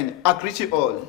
gentlemen, I greet you all.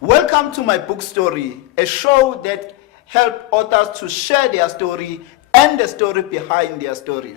Welcome to my book story, a show that helps authors to share their story and the story behind their story.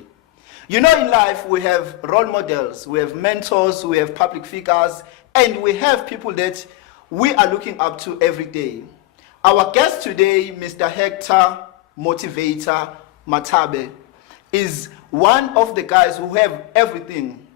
You know, in life, we have role models, we have mentors, we have public figures, and we have people that we are looking up to every day. Our guest today, Mr. Hector, motivator, Mathabe, is one of the guys who have everything.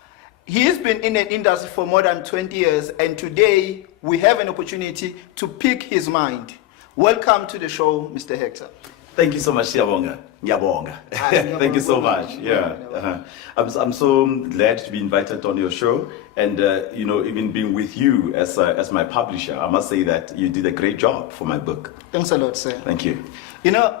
He's been in the industry for more than 20 years, and today we have an opportunity to pick his mind. Welcome to the show, Mr. Hector. Thank you so much, Nyabonga. Thank you so much. Yeah, I'm so glad to be invited on your show, and even being with you as my publisher. I must say that you did a great job for my book. Thanks a lot, sir. Thank you. You know,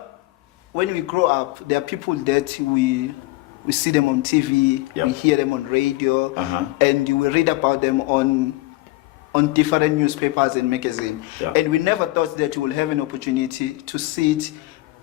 when we grow up, there are people that we see them on TV, Yep. we hear them on radio, and we read about them on different newspapers and magazines. Yeah. And we never thought that we will have an opportunity to sit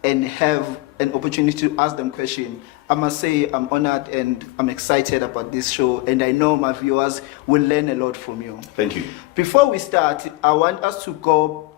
and have an opportunity to ask them questions. I must say I'm honored and I'm excited about this show, and I know my viewers will learn a lot from you. Thank you. Before we start, I want us to go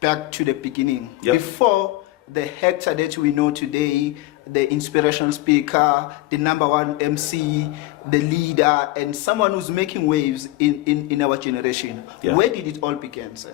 back to the beginning. Yep. Before the Hector that we know today, the inspirational speaker, the #1 MC, the leader, and someone who's making waves in our generation. Yeah. Where did it all begin, sir?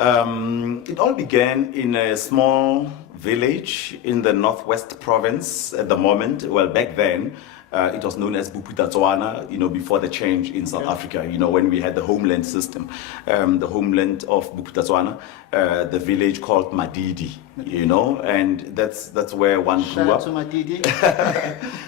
It all began in a small village in the Northwest Province at the moment. Well, back then, it was known as Bophuthatswana, before the change in South Africa, when we had the homeland system. The homeland of Bophuthatswana, the village called Madidi, and that's where one grew up. Shout out to Mathabe.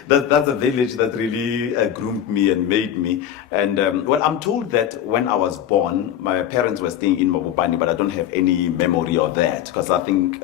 That's a village that really groomed me and made me. And I'm told that when I was born, my parents were staying in Mabopane, but I don't have any memory of that because I think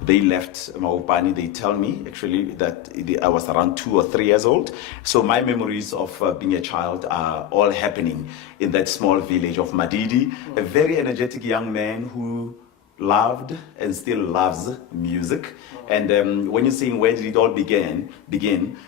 they left Mabopane. They tell me actually that I was around 2 or 3 years old. So my memories of being a child are all happening in that small village of Madidi. A very energetic young man who loved and still loves music. And when you're saying where did it all begin,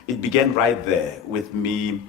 it began right there with me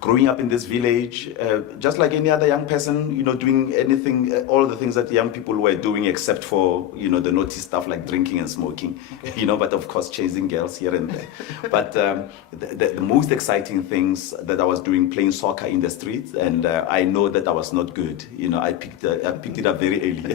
growing up in this village, just like any other young person, doing anything, all the things that young people were doing except for, the naughty stuff like drinking and smoking, but of course chasing girls here and there. But the most exciting things that I was doing, playing soccer in the streets, and I know that I was not good. I picked it up very early.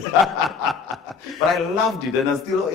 But I loved it, and I still,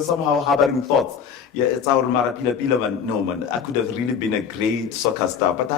somehow harboring thoughts. Yeah, it's our marapila man. No man, I could have really been a great soccer star. But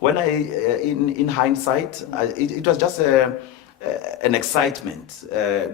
in hindsight, it was just an excitement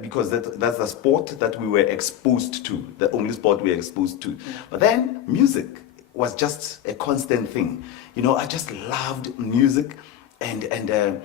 because that's the sport that we were exposed to, the only sport we were exposed to. But then music was just a constant thing. I just loved music, and there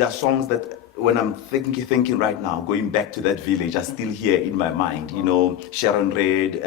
are songs that when I'm thinking right now, going back to that village, I still hear in my mind, Sharon Red,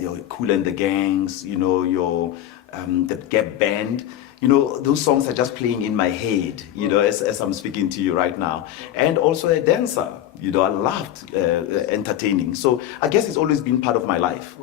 your Kool and the Gangs, the Gap Band. Those songs are just playing in my head, as I'm speaking to you right now. And also a dancer, I loved entertaining. So I guess it's always been part of my life,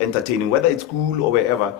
entertaining, whether it's school or wherever.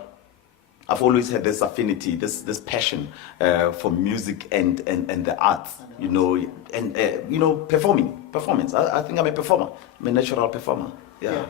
I've always had this affinity, this passion for music and the arts, and performance. I think I'm a performer. I'm a natural performer. Yeah.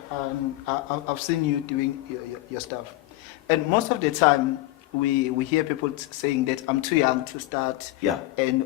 I've seen you doing your stuff, and most of the time we hear people saying that I'm too young to start,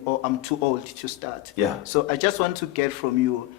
or I'm too old to start. Yeah. So I just want to get from you,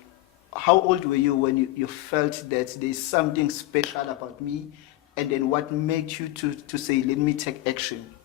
how old were you when you felt that there's something special about me? And then what made you to say, let me take action?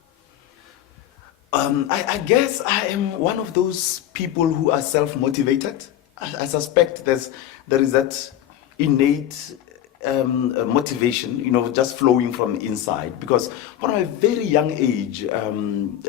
I guess I am one of those people who are self-motivated. I suspect there is that innate motivation, just flowing from inside. Because from a very young age,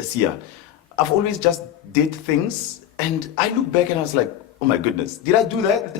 Sia, I've always just did things, and I look back and I was like, oh my goodness, did I do that?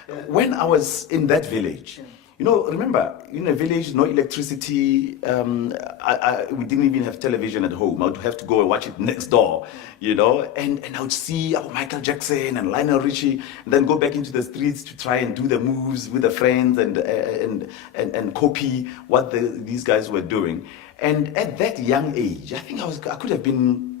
When I was in that village. Remember, in a village, no electricity, we didn't even have television at home. I would have to go and watch it next door, and I would see Michael Jackson and Lionel Richie, and then go back into the streets to try and do the moves with the friends and copy what these guys were doing. And at that young age, I think I could have been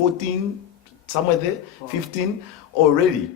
14, somewhere there, 15 already.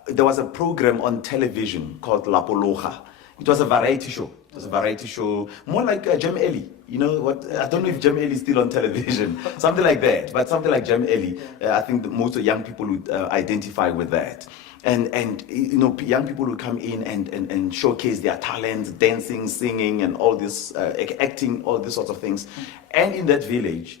There was a program on television called La Poloja. It was a variety show. It was a variety show, more like Gem Ellie. You know what? I don't know if Gem Ellie is still on television, something like that. But something like Gem Ellie, I think that most young people would identify with that. And you know, young people would come in and showcase their talents, dancing, singing, and all this, acting, all these sorts of things. And in that village,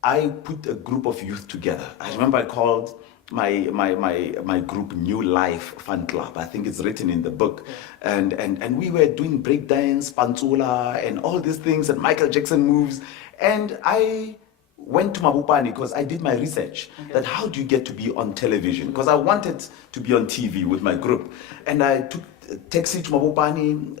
I put a group of youth together. I remember I called my group New Life Fan Club. I think it's written in the book. And we were doing breakdance, pantsula, and all these things, and Michael Jackson moves. And I went to Mabopane because I did my research that how do you get to be on television? Because I wanted to be on TV with my group. And I took a taxi to Mabopane,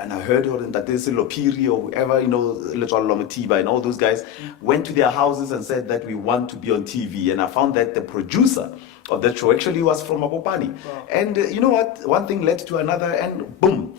and I heard that there's Lopiri or whoever, you know, Mathabe and all those guys went to their houses and said that we want to be on TV. And I found that the producer of that show actually was from Mabopane. Wow. And you know what? One thing led to another, and boom,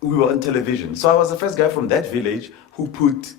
we were on television. So I was the first guy from that village who put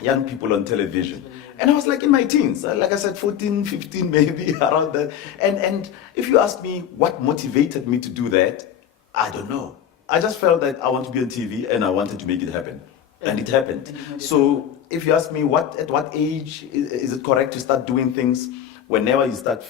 young people on television. And I was like in my teens, like I said, 14, 15 maybe, around that. And if you ask me what motivated me to do that, I don't know. I just felt that I want to be on TV and I wanted to make it happen. And it happened. So if you ask me at what age is it correct to start doing things, whenever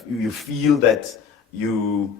you feel that you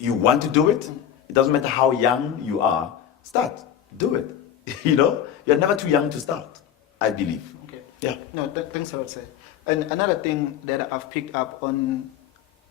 want to do it, it doesn't matter how young you are, start, do it. You know, you're never too young to start, I believe. Okay. Yeah. No, thanks a lot, sir. And another thing that I've picked up on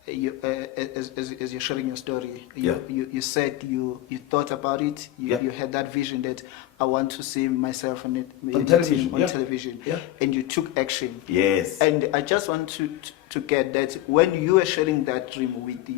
you, as you're sharing your story, you said you thought about it, you had that vision that I want to see myself on television, and you took action. Yes. And I just want to get that when you were sharing that dream with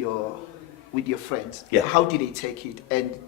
your friends, how did they take it? And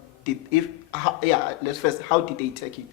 let's first, how did they take it?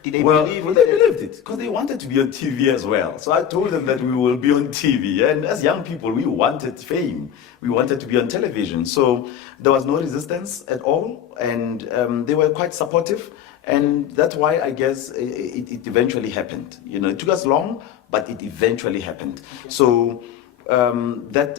Did they believe it? They believed it because they wanted to be on TV as well. So I told them that we will be on TV. And as young people, we wanted fame. We wanted to be on television. So there was no resistance at all. And they were quite supportive. And that's why I guess it eventually happened. You know, it took us long, but it eventually happened. Okay. So that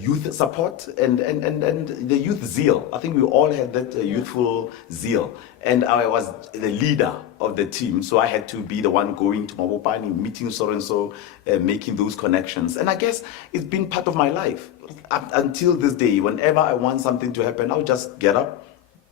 youth support and the youth zeal. I think we all had that youthful zeal. And I was the leader of the team, so I had to be the one going to Mabopane, meeting so-and-so, making those connections. And I guess it's been part of my life. Until this day, whenever I want something to happen, I'll just get up,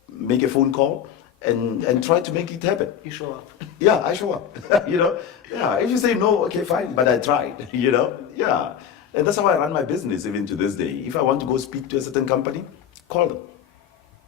make a phone call, and try to make it happen. You show up. Yeah, I show up. You know, yeah. If you say no, okay, fine, but I tried. You know, yeah. And that's how I run my business even to this day. If I want to go speak to a certain company, call them.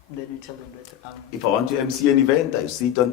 Then you tell them that. If I want to MC an event, I see it on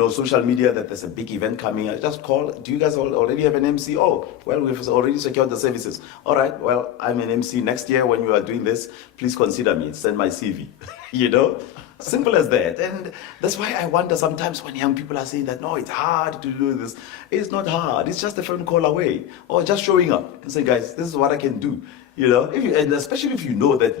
social media that there's a big event coming. I just call. Do you guys already have an MC? Oh, well, we've already secured the services. All right. Well, I'm an MC next year. When you are doing this, please consider me. Send my CV. You know. Simple as that. And that's why I wonder sometimes when young people are saying that, no, it's hard to do this. It's not hard. It's just a phone call away. Or just showing up and saying, guys, this is what I can do. You know, and especially if you know that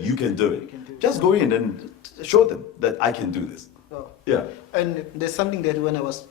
you can do it. Just go in and show them that I can do this. Oh. Yeah. And there's something that when I was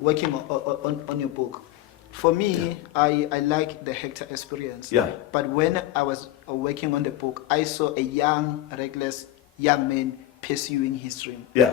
working on your book, for me, I like the Hector experience. Yeah. But when I was working on the book, I saw a young, reckless young man pursuing his dream. Yeah.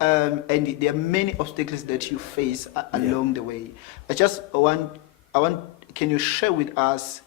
And there are many obstacles that you face along the way. Can you share with us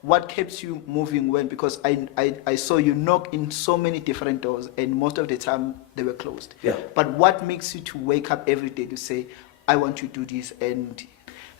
what keeps you moving when? Because I saw you knock in so many different doors and most of the time they were closed. Yeah. But what makes you to wake up every day to say, I want to do this and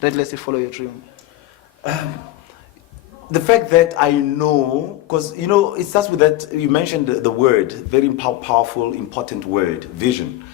relentlessly follow your dream? The fact that I know, because, you know, it starts with that, you mentioned the word, very powerful, important word, vision.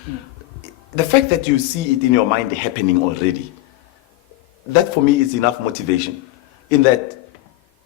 The fact that you see it in your mind happening already, that for me is enough motivation. In that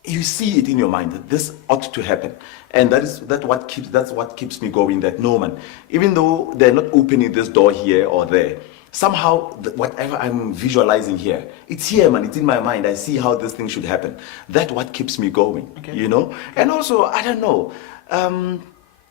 you see it in your mind that this ought to happen. And that's what keeps me going, that no man, even though they're not opening this door here or there, somehow, whatever I'm visualizing here, it's here, man. It's in my mind. I see how this thing should happen. That's what keeps me going, you know? And also, I don't know,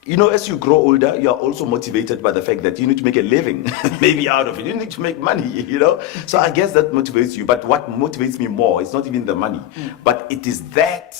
you know, as you grow older, you are also motivated by the fact that you need to make a living, maybe out of it. You need to make money, you know. So I guess that motivates you. But what motivates me more is not even the money, but it is that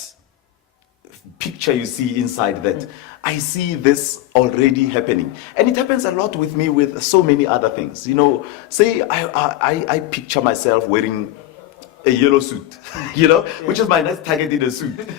picture you see inside that I see this already happening. And it happens a lot with me with so many other things. You know, say I picture myself wearing a yellow suit, you know, which is my next target in a suit.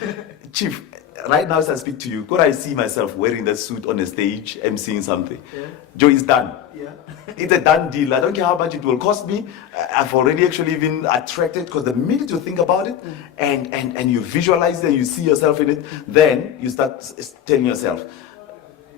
Chief, right now as I speak to you, could I see myself wearing that suit on a stage, emceeing something? Yeah. Joe, it's done. Yeah. It's a done deal. I don't care how much it will cost me. I've already actually been attracted, because the minute you think about it and you visualize it and you see yourself in it, then you start telling yourself,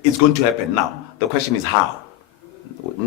it's going to happen now. The question is how.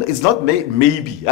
It's not maybe.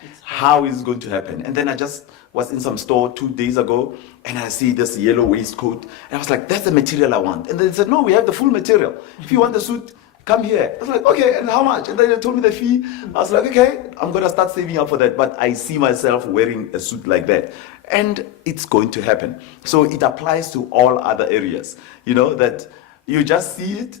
How is it going to happen? And then I just was in some store 2 days ago, and I see this yellow waistcoat, and I was like, that's the material I want. And they said, no, we have the full material. If you want the suit, come here. I was like, okay, and how much? And then they told me the fee. I was like, okay, I'm going to start saving up for that. But I see myself wearing a suit like that. And it's going to happen. So it applies to all other areas. You know, that you just see it,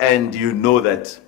and you know that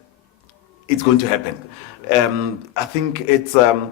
it's going to happen. I think it's R.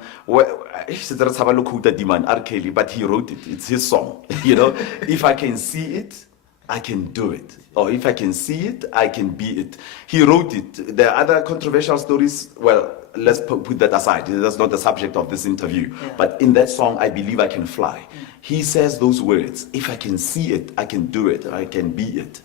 Kelly, but he wrote it. It's his song. You know, if I can see it, I can do it. Or if I can see it, I can be it. He wrote it. There are other controversial stories. Well, let's put that aside. That's not the subject of this interview. Yeah. But in that song, I believe I can fly. He says those words. If I can see it, I can do it. I can be it.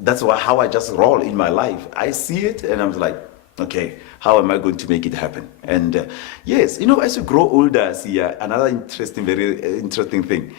That's how I just roll in my life. I see it, and I'm like, okay, how am I going to make it happen? And yes, you know, as you grow older, I see another interesting, very interesting thing.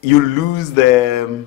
You lose the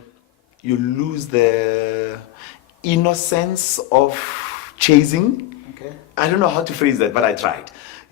innocence of chasing. Okay. I don't know how to phrase that, but I tried.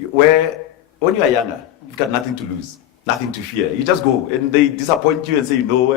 Where when you are younger, you've got nothing to lose, nothing to fear. You just go, and they disappoint you and say no.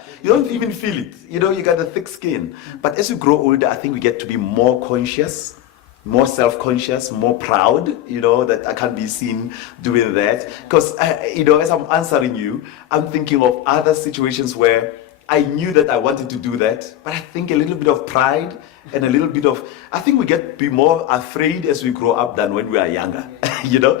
You don't even feel it. You know, you got a thick skin. But as you grow older, I think we get to be more conscious, more self-conscious, more proud, you know, that I can't be seen doing that. Because, you know, as I'm answering you, I'm thinking of other situations where I knew that I wanted to do that, but I think a little bit of pride and a little bit of, I think we get to be more afraid as we grow up than when we are younger, you know.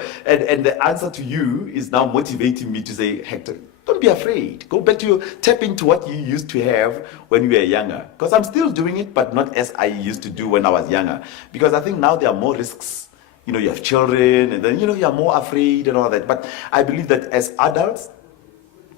And the answer to you is now motivating me to say, Hector, don't be afraid. Go back to tap into what you used to have when you were younger. Because I'm still doing it, but not as I used to do when I was younger. Because I think now there are more risks. You know, you have children, and then, you know, you're more afraid and all that. But I believe that as adults,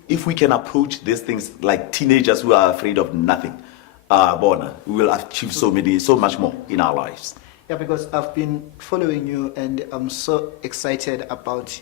if we can approach these things like teenagers who are afraid of nothing, we will achieve so much more in our lives. Yeah, because I've been following you, and I'm so excited about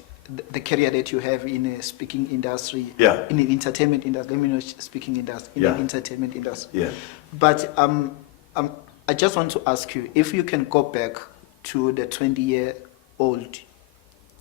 the career that you have in a speaking industry, in the entertainment industry. Let me not speaking industry, in the entertainment industry. Yeah. But I just want to ask you, if you can go back to the 20-year-old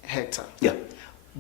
Hector,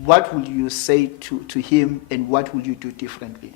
what would you say to him, and what would you do differently?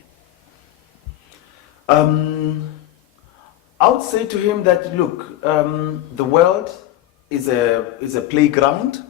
I would say to him that, look, the world is a playground,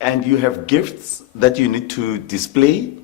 and you have gifts that you need to display,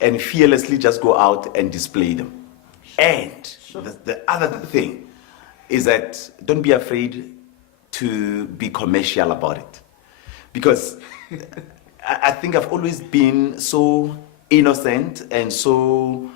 and fearlessly just go out and display them. And the other thing is that don't be afraid to be commercial about it. Because I think I've always been so innocent and so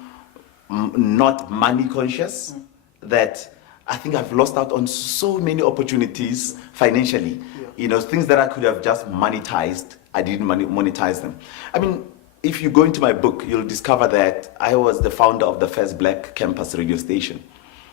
not money conscious that I think I've lost out on so many opportunities financially. You know, things that I could have just monetized, I didn't monetize them. I mean, if you go into my book, you'll discover that I was the founder of the first black campus radio station.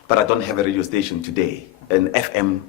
But I don't have a radio station today, an FM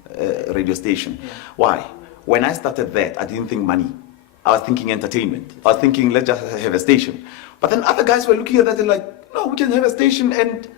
radio station. Why? When I started that, I didn't think money. I was thinking entertainment. I was thinking, let's just have a station. But then other guys were looking at that and like, no, we can have a station and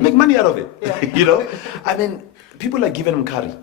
make money out of it. You know? I mean, people like Given Mkari.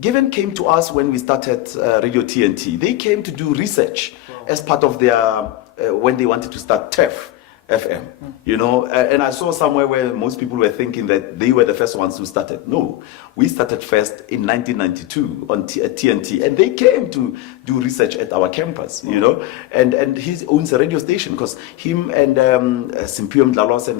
Given came to us when we started Radio TNT. They came to do research as part of their, when they wanted to start TEF FM, you know, and I saw somewhere where most people were thinking that they were the first ones who started. No, we started first in 1992 on TNT, and they came to do research at our campus, you know, and he owns a radio station because him and Simpium Dlalos and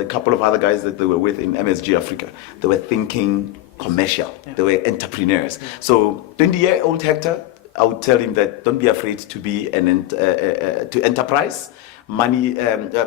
a couple of other guys that they were with in MSG Africa, they were thinking commercial. Yeah. They were entrepreneurs. So 20-year-old Hector, I would tell him that don't be afraid to be to enterprise. Money,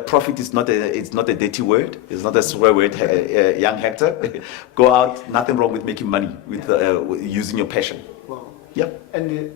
profit is not a dirty word. It's not a swear word. Young Hector, go out. Nothing wrong with making money with using your passion. Wow. Yep. And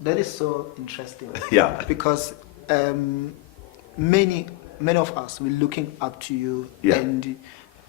that is so interesting. Yeah. Because many of us, we're looking up to you. Yeah. And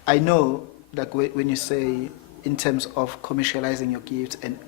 I know, like when you say in terms of commercializing your gifts and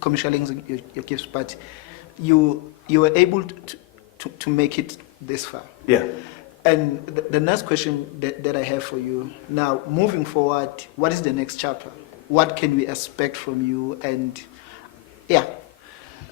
commercializing your gifts, but you were able to make it this far. Yeah. And the next question that I have for you now, moving forward, what is the next chapter? What can we expect from you? And yeah.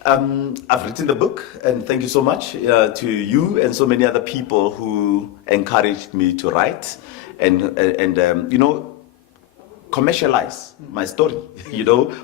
I've written the book, and thank you so much to you and so many other people who encouraged me to write and commercialize my story,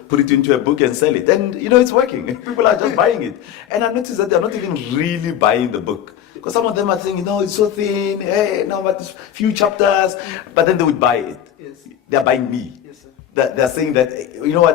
put it into a book and sell it. And, it's working. People are just buying it. And I noticed that they're not even really buying the book. Because some of them are saying, it's so thin, but it's few chapters. But then they would buy it. Yes. They're buying me. Yes, sir. They're saying that,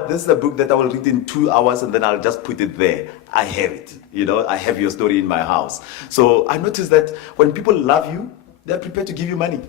this is a book that I will read in 2 hours and then I'll just put it there. I have it. I have your story in my house. So I noticed that when people love you, they're prepared to give you money.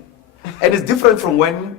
And it's different from when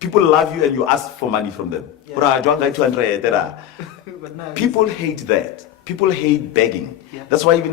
people love you and you ask for money from them. Yeah. But now people hate that. People hate begging. Yeah. That's why even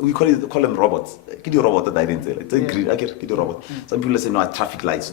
we call them robots. Kid robot that I didn't say. It's a green. Kid robot. Some people say no traffic lights.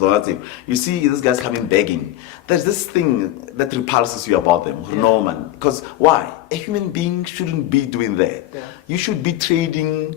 You see this guy's coming begging. There's this thing that repulses you about them. Yeah. No man. Because why? A human being shouldn't be doing that. Yeah. You should be trading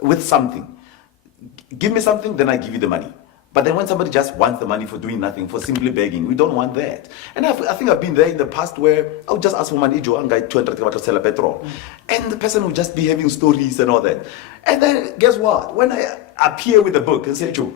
with something. Give me something, then I give you the money. But then when somebody just wants the money for doing nothing, for simply begging, we don't want that. And I think I've been there in the past where I would just ask for money, Joe, and guy 200 to sell a petrol. And the person would just be having stories and all that. And then guess what? When I appear with the book and say, Joe,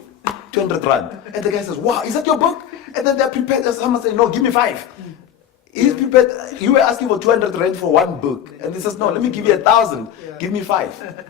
200 rand. And the guy says, wow, is that your book? And then they're prepared. Someone says, no, give me 5. He's prepared. You were asking for 200 rand for one book. And he says, no, let me give you 1,000. Yeah. Give me 5.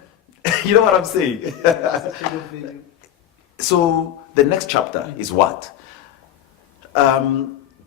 You know what I'm saying? So the next chapter is what?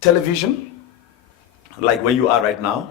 Television, like where you are right now.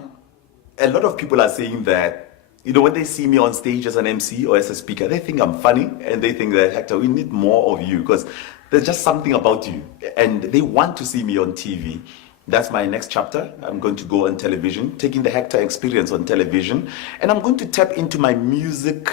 A lot of people are saying that, when they see me on stage as an MC or as a speaker, they think I'm funny and they think that, Hector, we need more of you because there's just something about you and they want to see me on TV. That's my next chapter. I'm going to go on television, taking the Hector experience on television, and I'm going to tap into my music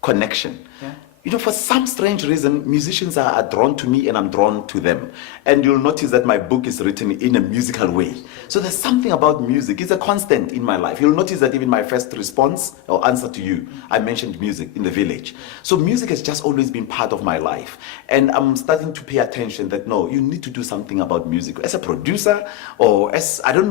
connection. Yeah. For some strange reason, musicians are drawn to me and I'm drawn to them. And you'll notice that my book is written in a musical way. So there's something about music. It's a constant in my life. You'll notice that even my first response or answer to you, I mentioned music in the village. So music has just always been part of my life. And I'm starting to pay attention that, no, you need to do something about music. As a producer or as, I don't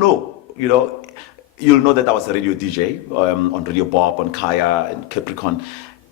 know, you'll know that I was a radio DJ on Radio Bob, on Kaya and Capricorn.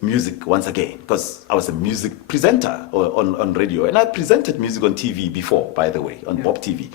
Music once again, because I was a music presenter on radio, and I presented music on TV before, by the way, on Bob TV.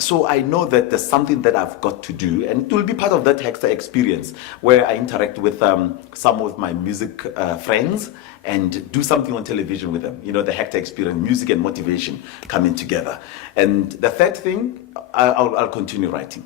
So I know that there's something that I've got to do, and it will be part of that Hector experience where I interact with some of my music friends and do something on television with them. The Hector experience, music and motivation coming together. And the third thing, I'll continue writing.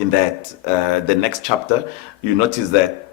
In that, the next chapter, you notice that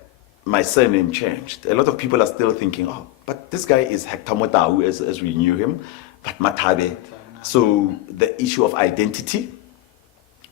my surname changed. A lot of people are still thinking, but this guy is Hector Mathabe as we knew him, but Mathabe. So the issue of identity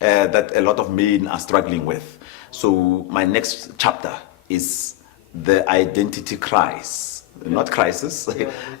that a lot of men are struggling with. So my next chapter is the identity crisis, not crisis,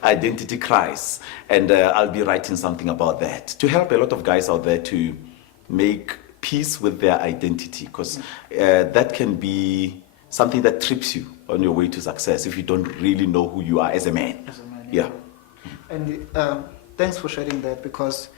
identity crisis. And I'll be writing something about that to help a lot of guys out there to make peace with their identity, because that can be something that trips you on your way to success if you don't really know who you are as a man. Yeah. And thanks for sharing that, because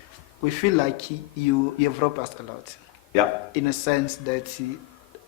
we feel like you have robbed us a lot. Yeah. In a sense that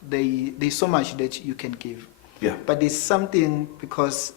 there's so much that you can give. Yeah. But there's something, because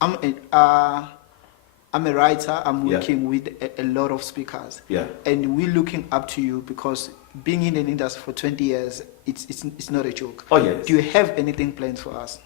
I'm a writer, I'm working with a lot of speakers. Yeah. And we're looking up to you because being in an industry for 20 years, it's not a joke. Oh, yes. Do you have anything planned for us?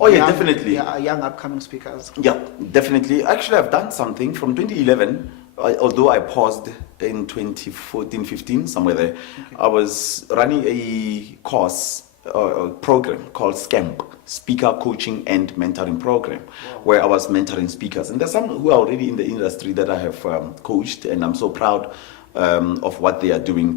Oh, yeah, definitely. Yeah, young upcoming speakers. Yeah, definitely. Actually, I've done something from 2011. although I paused in 2014, 15, somewhere there, I was running a course, a program called SCAMP, Speaker Coaching and Mentoring Program, where I was mentoring speakers. And there's some who are already in the industry that I have coached, and I'm so proud of what they are doing.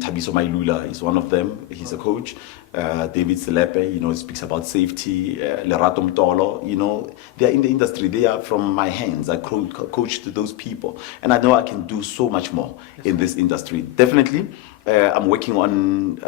Thabiso Mailula is one of them. He's a coach. David Selepe, he speaks about safety. Lerato Mtolo, they are in the industry. They are from my hands. I coached those people. And I know I can do so much more in this industry. Definitely, I'm working on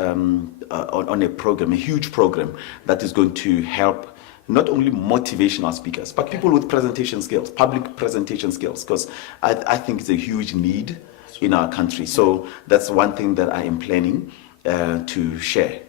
a program, a huge program that is going to help not only motivational speakers, but people with presentation skills, public presentation skills, because I think it's a huge need in our country. So that's one thing that I am planning to share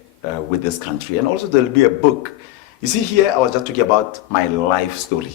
with this country. And also there'll be a book. You see here, I was just talking about my life story,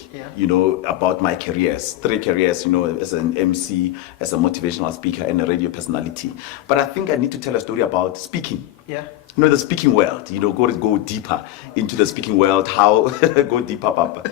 about my careers, 3 careers, as an MC, as a motivational speaker, and a radio personality. But I think I need to tell a story about speaking. Yeah. The speaking world, go deeper into the speaking world, how, go deeper, Papa.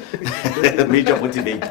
Major motivate.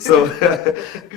So,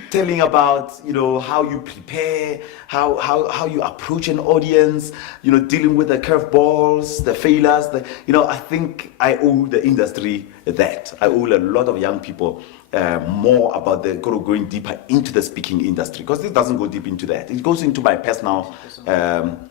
telling about, how you prepare, how you approach an audience, dealing with the curveballs, the failures, I think I owe the industry that. I owe a lot of young people more about going deeper into the speaking industry, because this doesn't go deep into that. It goes into my personal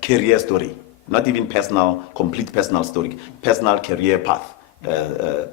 career story, not even complete personal story, personal career path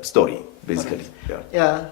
story, basically. Yeah.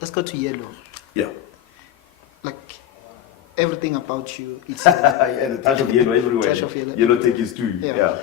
Let's go to yellow. Yeah. Like everything about you, it's and a touch of yellow everywhere. Touch of yellow. Yellow take his too. Yeah.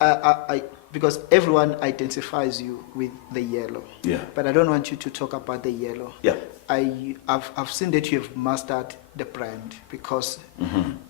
I because everyone identifies you with the yellow. Yeah. But I don't want you to talk about the yellow. Yeah. I've seen that you have mastered the brand, because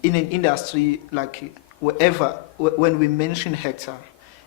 in an industry like when we mention Hector,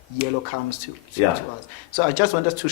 yellow comes to us. So I just want us to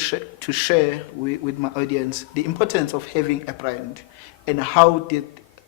share with my audience the importance of having a brand, and how did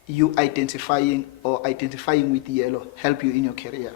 you identifying with yellow help you in your career?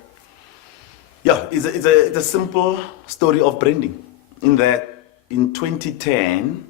Yeah, it's a simple story of branding. In that, in 2010,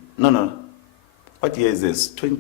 what year is this? 10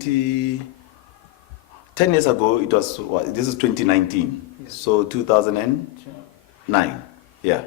years ago, it was, this is 2019. Yes. So 2009, yeah.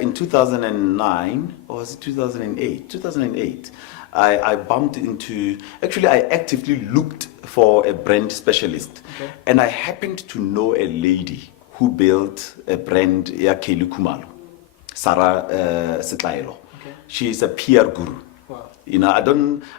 In 2009, or was it 2008? 2008, I bumped into, actually I actively looked for a brand specialist. Okay. And I happened to know a lady who built a brand, Kelly Kumalo, Sarah Setlaelo. Okay. She is a PR guru. Wow.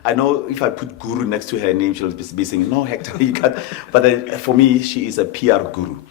I know if I put guru next to her name, she'll be saying, no, Hector, you can't. But for me, she is a PR guru.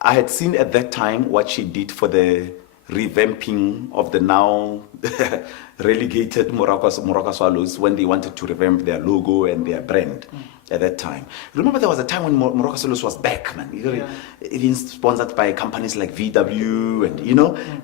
I had seen at that time what she did for the revamping of the now relegated Morocco Swallows, when they wanted to revamp their logo and their brand at that time. Remember, there was a time when Morocco Swallows was back, man. Even sponsored by companies like VW, and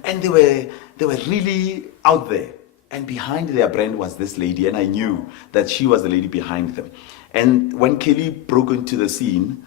and they were really out there. And behind their brand was this lady, and I knew that she was the lady behind them. And when Kelly broke into the scene,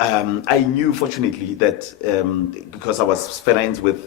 I knew, fortunately, that because I was friends with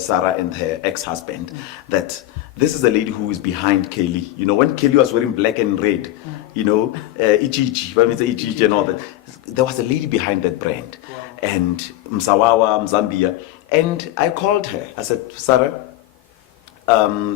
Sarah and her ex-husband, that this is the lady who is behind Kelly. When Kelly was wearing black and red, Ichichi, when we say Ichichi and all that, there was a lady behind that brand. Wow. And Msawawa, Mzambia. And I called her. I said, Sarah,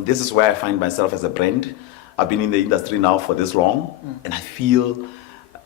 this is where I find myself as a brand. I've been in the industry now for this long, and I feel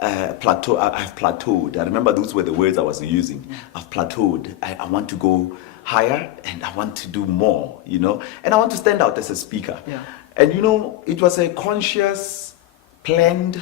I've plateaued. I remember those were the words I was using. I've plateaued. I want to go higher, and I want to do more, and I want to stand out as a speaker. Yeah. And it was a conscious, planned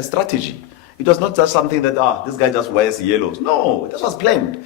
strategy. It was not just something that, this guy just wears yellows. No, this was planned.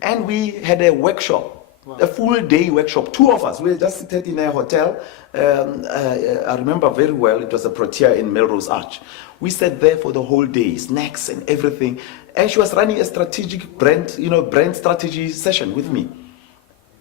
And we had a workshop. Wow. A full day workshop, 2 of us. We were just seated in a hotel. I remember very well, it was a Protea in Melrose Arch. We sat there for the whole day, snacks and everything. And she was running a strategic brand strategy session with me.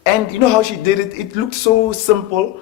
And you know how she did it? It looked so simple.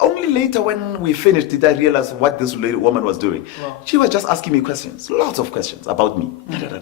Only later when we finished did I realize what this woman was doing. Wow. She was just asking me questions, lots of questions about me.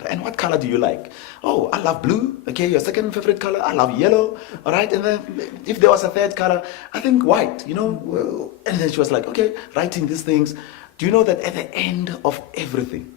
And what color do you like? Oh, I love blue. Okay, your second favorite color? I love yellow. All right, and then if there was a third color, I think white, And then she was like, okay, writing these things. Do you know that at the end of everything,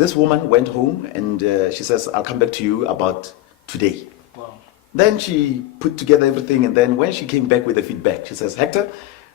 This woman went home and she says, I'll come back to you about today. Wow. Then she put together everything, and then when she came back with the feedback, she says, Hector,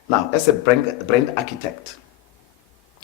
now as a brand architect,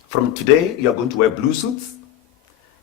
from today you are going to wear blue suits,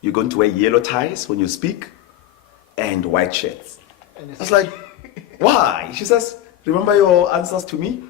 you're going to wear yellow ties when you speak, and white shirts. And I was like, why? She says, remember your answers to me?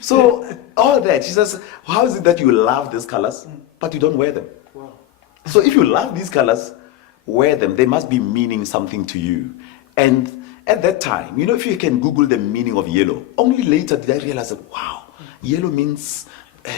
So all that, she says, how is it that you love these colors, but you don't wear them? Wow. So if you love these colors, wear them. They must be meaning something to you. And at that time, you know, if you can Google the meaning of yellow, only later did I realize that, wow, yellow means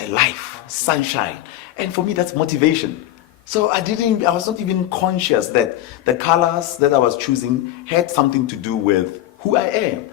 life, sunshine. And for me, that's motivation. So I was not even conscious that the colors that I was choosing had something to do with who I am.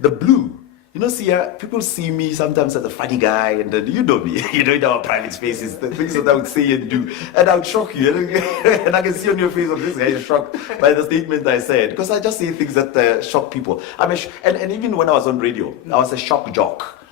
The blue, you know, see, people see me sometimes as a funny guy, and then you know me, you know, in our private spaces, the things that I would say and do, and I would shock you, and I can see on your face of this guy is shocked by the statement I said, because I just say things that shock people. And even when I was on radio, I was a shock jock.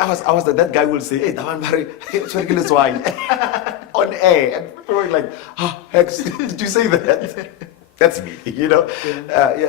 I was that guy will say, hey, that one very wine on air, and people were like, Hex, did you say that? That's me, you know.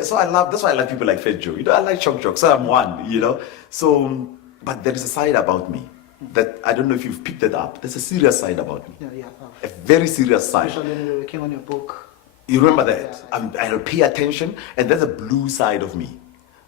So that's why I like people like Fed Joe. You know, I like shock jokes. So I'm one, you know. So, but there is a side about me that I don't know if you've picked it up. There's a serious side about me. Yeah. A very serious side. Especially when you were working on your book. You remember that? Yeah. I'll pay attention, and there's a blue side of me.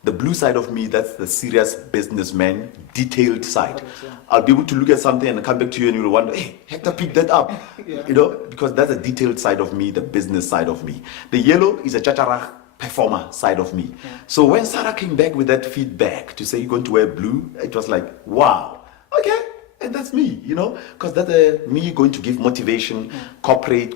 The blue side of me, that's the serious businessman, detailed side. Yeah. I'll be able to look at something and come back to you and you'll wonder, hey, Hector picked that up. Yeah. You know, because that's a detailed side of me, the business side of me. The yellow is a chachara performer side of me. Yeah. So when Sarah came back with that feedback to say you're going to wear blue, it was like, wow, okay. And that's me, you know, because that's me going to give motivation, corporate,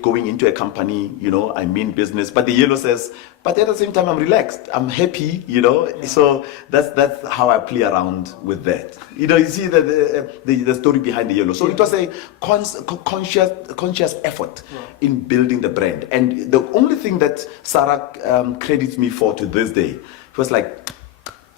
going into a company, you know, I mean business. But the yellow says, but at the same time, I'm relaxed, I'm happy, you know. Yeah. So that's how I play around with that. You know, you see the story behind the yellow. So it was a conscious effort in building the brand. And the only thing that Sarah credits me for to this day, it was like,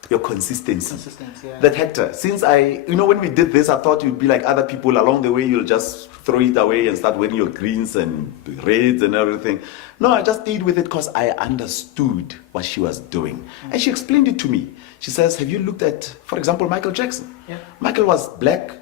your consistency. Yeah. That Hector, since when we did this, I thought you'd be like other people along the way, you'll just throw it away and start wearing your greens and reds and everything. No, I just stayed with it because I understood what she was doing. And she explained it to me. She says, have you looked at, for example, Michael Jackson? Yeah. Michael was black,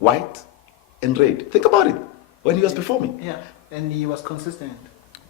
white, and red. Think about it when he was performing. Yeah, and he was consistent.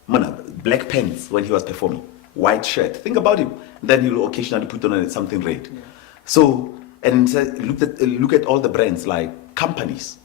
Black pants when he was performing. White shirt. Think about him. Then he'll occasionally put on something red. Yeah. So, and look at all the brands like companies.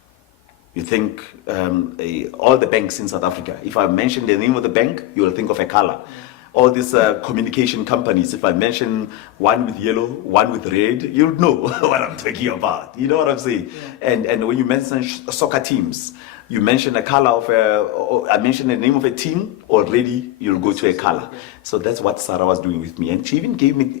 You think all the banks in South Africa. If I mention the name of the bank, you will think of a color. Yeah. All these communication companies. If I mention one with yellow, one with red, you'll know what I'm talking about. You know what I'm saying? Yeah. And when you mention soccer teams, you mention a color of I mention the name of a team, already you'll go to a color. So that's what Sarah was doing with me. And she even gave me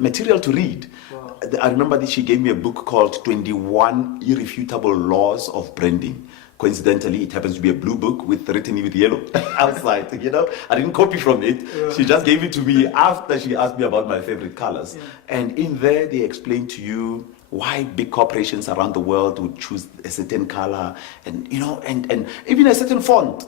material to read. Wow. I remember that she gave me a book called 21 Irrefutable Laws of Branding. Coincidentally, it happens to be a blue book written with yellow outside, you know. I didn't copy from it. Yeah. She just gave it to me after she asked me about my favorite colors. Yeah. And in there, they explain to you why big corporations around the world would choose a certain color and, you know, and even a certain font.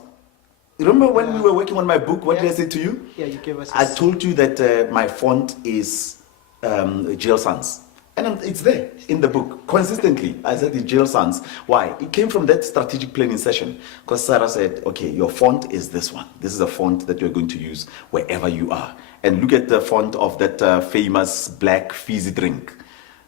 Remember when we were working on my book, what did I say to you? Yeah, you gave us. I told you that my font is Jail Sans. And it's there in the book, consistently. I said it's Jail Sans. Why? It came from that strategic planning session. Because Sarah said, okay, your font is this one. This is a font that you're going to use wherever you are. And look at the font of that famous black fizzy drink.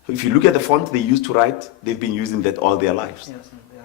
If you look at the font they used to write, they've been using that all their lives. Yes, yeah.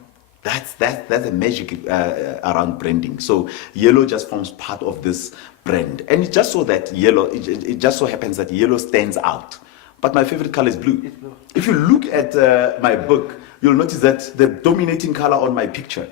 That's a magic around branding. So yellow just forms part of this brand. And it's just so that yellow, it just so happens that yellow stands out. But my favorite color is blue. It's blue. If you look at my book, you'll notice that the dominating color on my picture,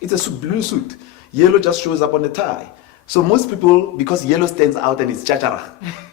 it's a blue suit. Yellow just shows up on the tie. So most people, because yellow stands out and it's chachara,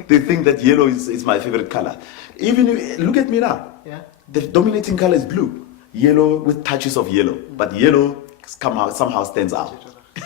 they think that yellow is my favorite color. Even look at me now. Yeah. The dominating color is blue. Yellow with touches of yellow. But yellow somehow stands out.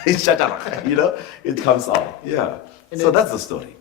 It's chachara, you know? It comes out. Yeah. And so that's the story.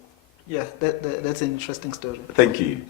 Yeah, that's an interesting story. Thank you.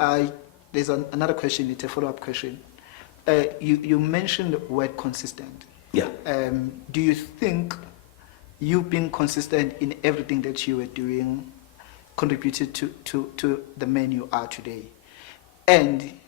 There's another question, it's a follow-up question. You mentioned the word consistent. Yeah. Do you think you being consistent in everything that you were doing contributed to the man you are today. And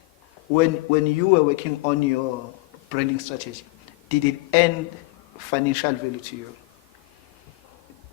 when you were working on your branding strategy, did it add financial value to you?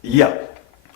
Yeah,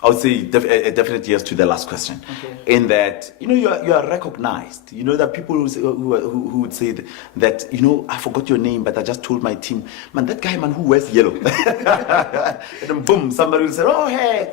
I would say a definite yes to the last question. Okay. In that, you are recognized. That people who would say that, I forgot your name, but I just told my team, man, that guy, man, who wears yellow. And then boom, somebody will say, oh, hey,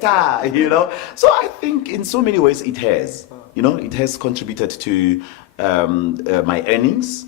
So I think in so many ways it has. It has contributed to my earnings,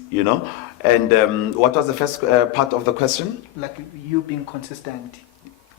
And what was the first part of the question? Like you being consistent.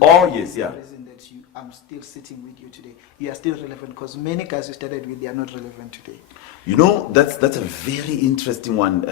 Oh, yes, yeah. The reason that I'm still sitting with you today. You are still relevant because many guys you started with, they are not relevant today. That's a very interesting one,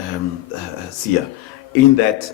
Sia. In that,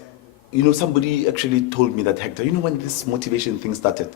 somebody actually told me that, Hector, when this motivation thing started,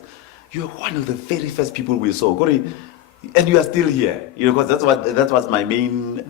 you're one of the very first people we saw. And you are still here, because that was my main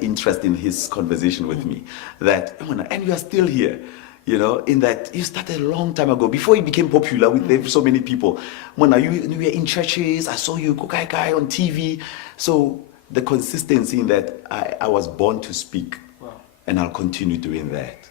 interest in his conversation with me. And you are still here. In that you started a long time ago, before you became popular with so many people. When you were in churches, I saw you guy on TV. So the consistency in that I was born to speak. Wow. And I'll continue doing that.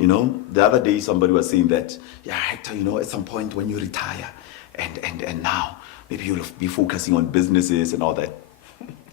Wow. The other day somebody was saying that, yeah, Hector, at some point when you retire and now maybe you'll be focusing on businesses and all that.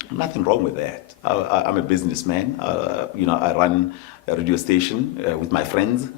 Nothing wrong with that. I'm a businessman. I run a radio station with my friends.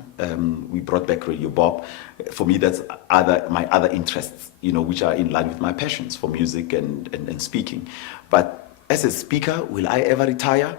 We brought back Radio Bob. For me, that's my other interests, which are in line with my passions for music and speaking. But as a speaker, will I ever retire?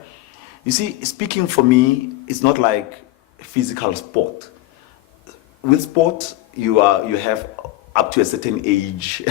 You see, speaking for me is not like physical sport. With sport, you have up to a certain age.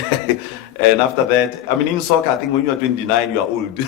And after that, in soccer, I think when you are 29, you are old.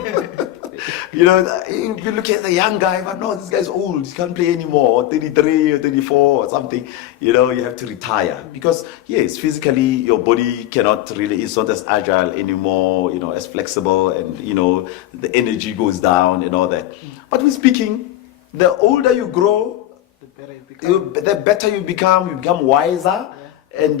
You look at the young guy, but no, this guy's old. He can't play anymore, or 33 or 34 or something. You have to retire. Because, yes, physically, your body it's not as agile anymore, as flexible, and, the energy goes down and all that. But with speaking, the older you grow, the better you become wiser. Yeah. And,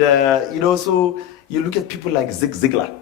so you look at people like Zig Ziglar.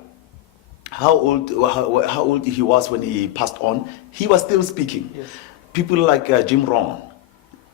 How old he was when he passed on. He was still speaking. Yes. People like Jim Rohn.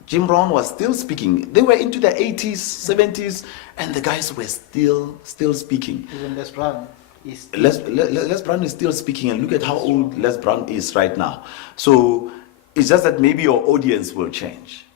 Jim Rohn was still speaking. They were into the 80s, 70s, and the guys were still speaking. Even Les Brown is Les Brown is still speaking, and look at how old Les Brown is right now. So it's just that maybe your audience will change.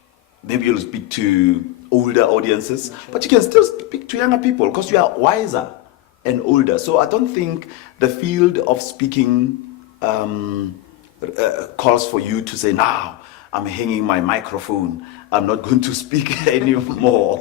Maybe you'll speak to older audiences, but you can still speak to younger people because you are wiser and older. So I don't think the field of speaking calls for you to say, now I'm hanging my microphone, I'm not going to speak anymore.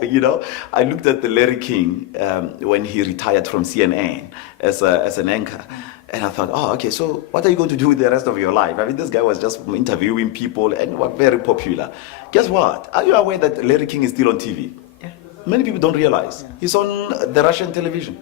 I looked at the Larry King when he retired from CNN as an anchor. And I thought, okay, so what are you going to do with the rest of your life? This guy was just interviewing people and was very popular. Guess what? Are you aware that Larry King is still on TV? Yeah. Many people don't realize. Yeah. He's on the Russian television.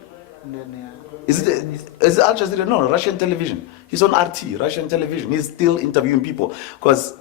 Is it Al Jazeera? No, Russian television. He's on RT, Russian television. He's still interviewing people. Because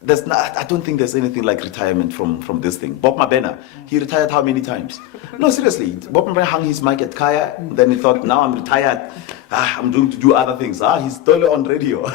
I don't think there's anything like retirement from this thing. Bob Mabena, he retired how many times? No, seriously. Bob Mabena hung his mic at Kaya, then he thought, now I'm retired, I'm going to do other things. He's still on radio,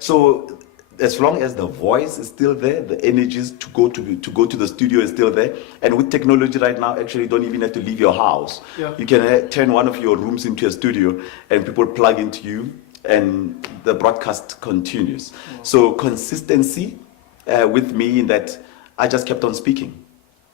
So as long as the voice is still there, the energies to go to the studio is still there. And with technology right now, actually you don't even have to leave your house. Yeah. You can turn one of your rooms into a studio and people plug into you and the broadcast continues. Wow. So consistency with me in that I just kept on speaking.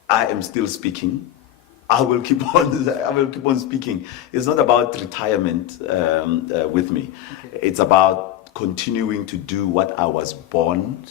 I am still speaking. I will keep on speaking. It's not about retirement with me. Okay. It's about continuing to do what I was born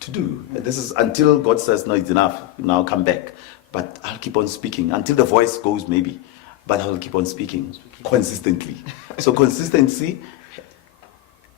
to do. Mm-hmm. This is until God says, no, it's enough. Now come back. But I'll keep on speaking until the voice goes maybe. But I'll keep on speaking consistently. So consistency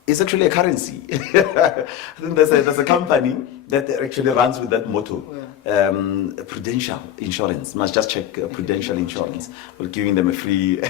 is actually a currency. I think there's a company that actually runs with that motto. Yeah. Prudential Insurance. Must just check Prudential Insurance. We're giving them a free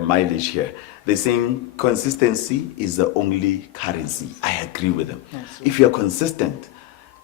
mileage here. They're saying consistency is the only currency. I agree with them. Yes, if you're consistent,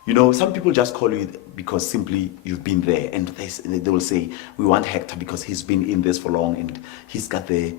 You know, some people just call you because simply you've been there, and they will say, we want Hector because he's been in this for long and he's got the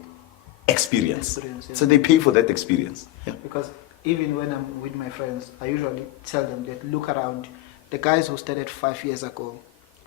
experience. Yeah. So they pay for that experience. Yeah. Because even when I'm with my friends, I usually tell them that look around. The guys who started 5 years ago,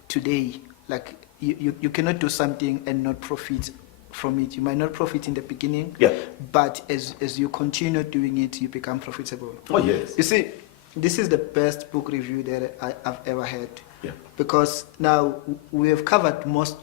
today, like you cannot do something and not profit from it. You might not profit in the beginning, Yeah. but as you continue doing it, you become profitable. Oh, yes. You see, this is the best book review that I've ever had. Yeah. Because now we have covered most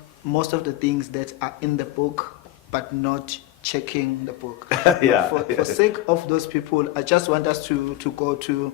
of the things that are in the book, but not checking the book. Yeah. For sake of those people, I just want us to go to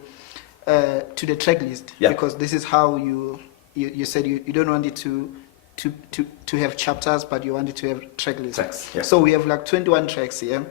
the track list, Yeah. because this is how you said you don't want it to have chapters, but you want it to have track list. Tracks, yeah. So we have like 21 tracks here.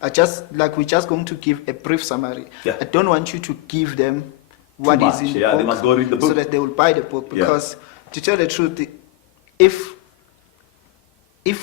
We're just going to give a brief summary. Yeah. I don't want you to give them what is much. in the Yeah, book, they must go read the book. so that they will buy the book. Yeah. Because to tell the truth, if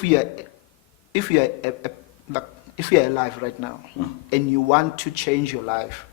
you are alive right now and you want to change your life,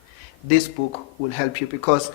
this book will help you, because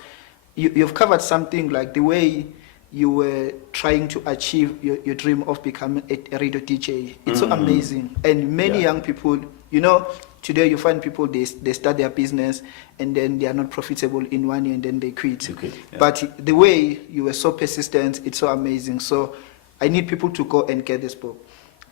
you've covered something like the way you were trying to achieve your dream of becoming a radio DJ. It's so amazing. And many young people, you know, today you find people, they start their business and then they are not profitable in 1 year and then they quit. Okay, yeah. But the way you were so persistent, it's so amazing. So I need people to go and get this book.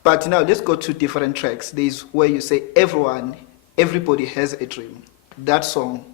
But now let's go to different tracks. There's where you say everybody has a dream. That song,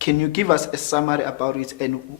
can you give us a summary about it, and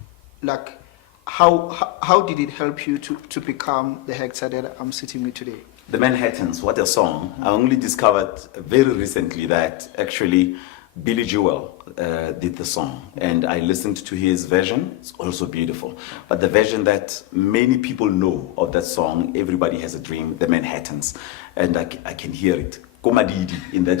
like how did it help you to become the Hector that I'm sitting with today? The Manhattans, what a song. I only discovered very recently that actually Billy Joel did the song, and I listened to his version. It's also beautiful. But the version that many people know of that song, Everybody Has a Dream, the Manhattans, and I can hear it. Komadidi in that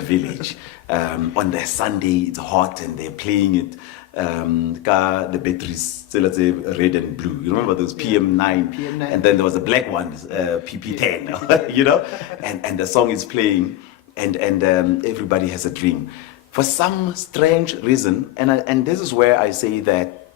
village. On the Sunday, it's hot and they're playing it. The batteries, so let's say red and blue. You remember those PM9? PM9. And then there was a black one, PP10, you know? And the song is playing, and everybody has a dream. For some strange reason, and this is where I say that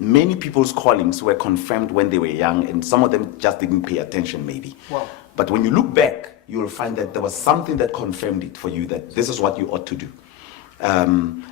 many people's callings were confirmed when they were young, and some of them just didn't pay attention maybe. Wow. But when you look back, you will find that there was something that confirmed it for you, that this is what you ought to do.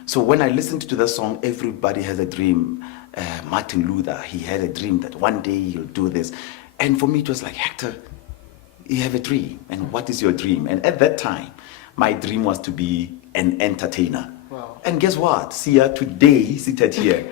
So when I listened to the song, Everybody Has a Dream, Martin Luther, he had a dream that one day he'll do this. And for me, it was like, Hector, you have a dream. And what is your dream? And at that time, my dream was to be an entertainer. Wow. And guess what? See, today, seated here,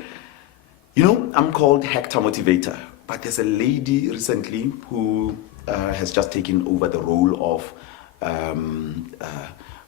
you know, I'm called Hector Motivator. But there's a lady recently who has just taken over the role of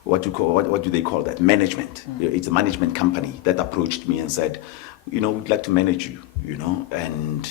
what do they call that? Management. It's a management company that approached me and said, you know, we'd like to manage you, you know. And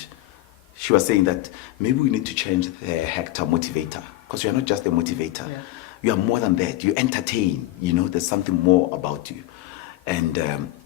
she was saying that maybe we need to change the Hector Motivator, because you're not just a motivator. Yeah. You are more than that. You entertain, you know, there's something more about you. And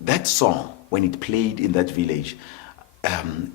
that song, when it played in that village,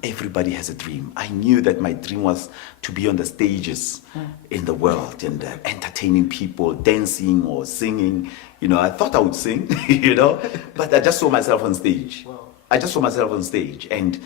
Everybody Has a Dream. I knew that my dream was to be on the stages in the world and entertaining people, dancing or singing. You know, I thought I would sing, you know, but I just saw myself on stage. Wow. I just saw myself on stage, and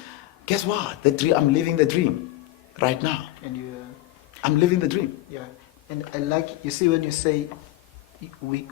guess what? The dream. I'm living the dream right now. And I'm living the dream. yeah. And I like, you see, when you say we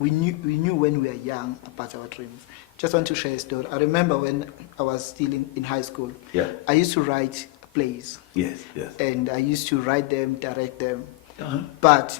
knew when we were young about our dreams. Just want to share a story. I remember when I was still in high school. Yeah. I used to write plays. Yes, yes. And I used to write them, direct them. Uh-huh. But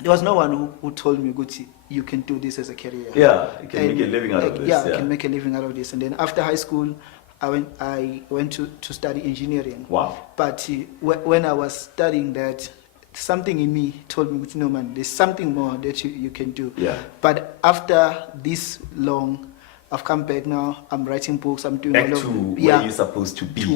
there was no one who told me, Gucci, you can do this as a career. Yeah, you can make a living out of this. Yeah, I can make a living out of this. And then after high school, I went to study engineering. Wow. But when I was studying that, something in me told me, no man, there's something more that you can do. Yeah. But after this long, I've come back now, I'm writing books, I'm doing Back all of to yeah, where you're supposed to be. to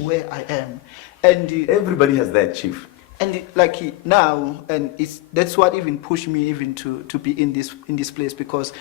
where I am. And Everybody has that, Chief. and like now, and that's what even pushed me even to be in this place, because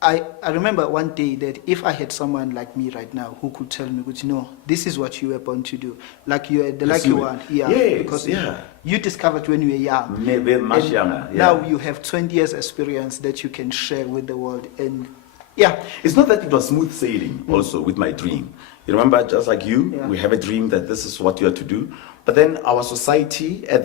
I remember one day that if I had someone like me right now who could tell me, you know, this is what you were born to do, like you're the lucky one, yeah, yes, because yeah. you discovered when you were young, Maybe much and younger. Yeah. now you have 20 years experience that you can share with the world, and Yeah. It's not that it was smooth sailing also with my dream. You remember, just like you, Yeah. we have a dream that this is what you are to do. But then our society at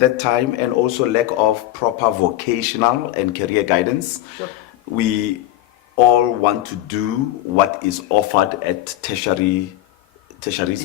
that time, and also lack of proper vocational and career guidance, Sure. we all want to do what is offered at tertiaries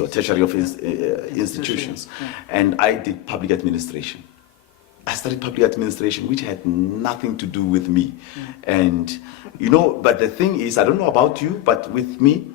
or tertiary of institutions. Yeah. And I did public administration. I studied public administration, which had nothing to do with me. And, you know, but the thing is, I don't know about you, but with me,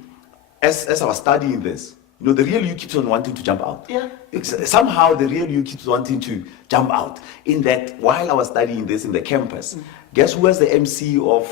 as I was studying this, you know, the real you keeps on wanting to jump out. Yeah. Somehow the real you keeps wanting to jump out. In that, while I was studying this in the campus, guess who was the MC of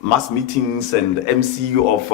mass meetings and MC of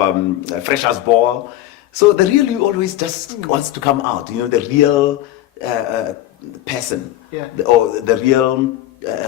Freshers Ball? So the real you always just wants to come out, you know, the real person, Yeah. or the real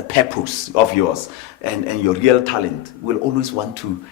purpose of yours, and your real talent will always want to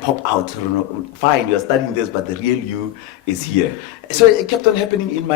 pop out. You know, fine, you are studying this, but the real you is here. So it kept on happening in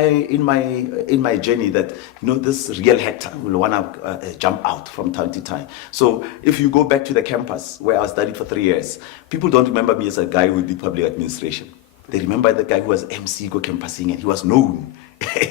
my journey that, you know, this real Hector will want to jump out from time to time. So if you go back to the campus where I studied for 3 years, people don't remember me as a guy who did public administration. They remember the guy who was MC go campusing, and he was known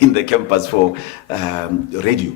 in the campus for radio.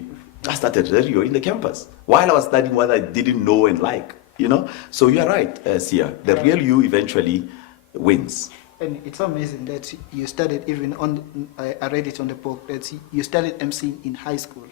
I started radio in the campus while I was studying what I didn't know and like, you know. So you're right, Sia. The real you eventually wins. And it's amazing that you started even on, I read it on the book, that you started emceeing in high school.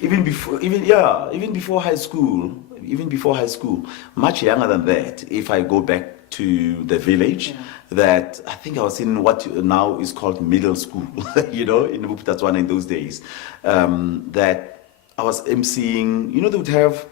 Even before high school, much younger than that. If I go back to the village, that I think I was in what now is called middle school, you know, in Bophuthatswana in those days, that I was emceeing. You know, they would have,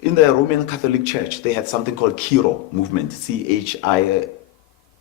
in the Roman Catholic Church, they had something called Chiro movement, Chiro,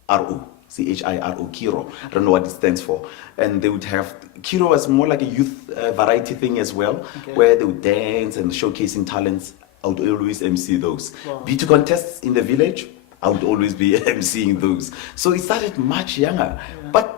Chiro. I don't know what it stands for. And they would have, Chiro was more like a youth variety thing as well, where they would dance and showcasing talents. I would always MC those. Wow. Beauty contests in the village, I would always be emceeing those. So it started much younger. But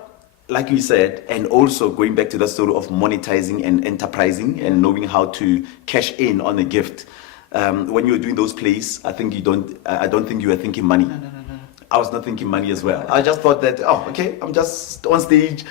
like you said, and also going back to the story of monetizing and enterprising and knowing how to cash in on a gift. When you were doing those plays, I don't think you were thinking money. No. I was not thinking money as well. I just thought that, I'm just on stage,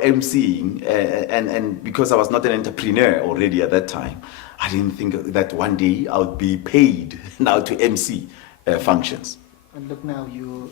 emceeing, and because I was not an entrepreneur already at that time, I didn't think that one day I would be paid now to MC functions. And look now, you're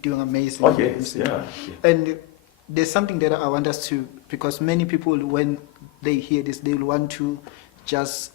doing amazing. Oh yes, yeah. And there's something that I want us to, because many people, when they hear this, they will want to just,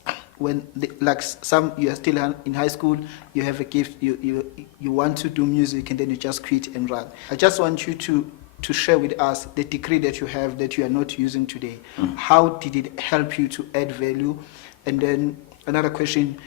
like some, you are still in high school, you have a gift, you want to do music, and then you just quit and run. I just want you to share with us the degree that you have that you are not using today. How did it help you to add value? And then another question,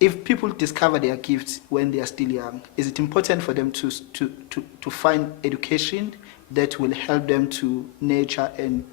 if people discover their gifts when they are still young, is it important for them to find education that will help them to nurture and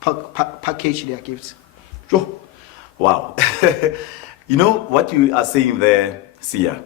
package their gifts? Sure. Wow. You know what you are saying there, Sia,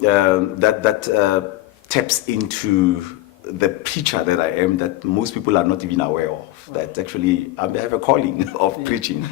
that taps into the preacher that I am, that most people are not even aware of. Wow. That actually I have a calling of preaching,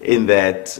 in that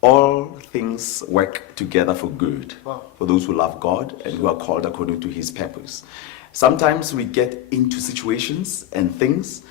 all things work together for good. Wow. For those who love God and who are called according to His purpose. Sometimes we get into situations and things,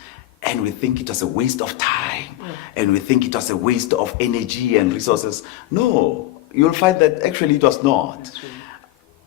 and we think it was a waste of time, and we think it was a waste of energy and resources. No, you'll find that actually it was not.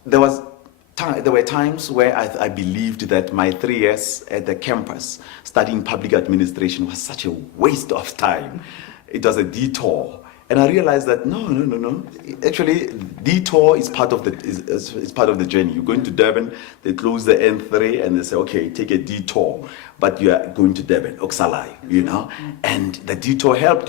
There were times where I believed that my 3 years at the campus studying public administration was such a waste of time. It was a detour. And I realized that no. Actually, detour is part of the journey. You're going to Durban, they close the N3 and they say, okay, take a detour, but you are going to Durban, Oxalai, you know. And the detour helped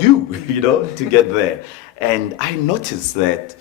you, you know, to get there. And I noticed that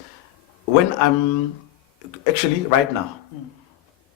when I'm actually right now,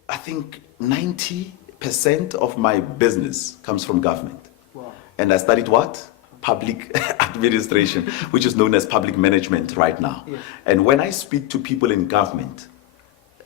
I think 90% of my business comes from government. Wow. And I studied what? Public administration, which is known as public management right now. Yes. And when I speak to people in government,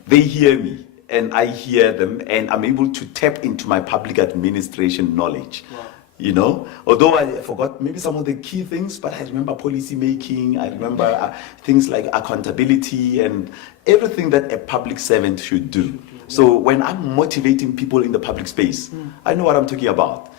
they hear me and I hear them, and I'm able to tap into my public administration knowledge. Wow. You know, although I forgot maybe some of the key things, but I remember policy making, I remember things like accountability and everything that a public servant should do. So when I'm motivating people in the public space, I know what I'm talking about.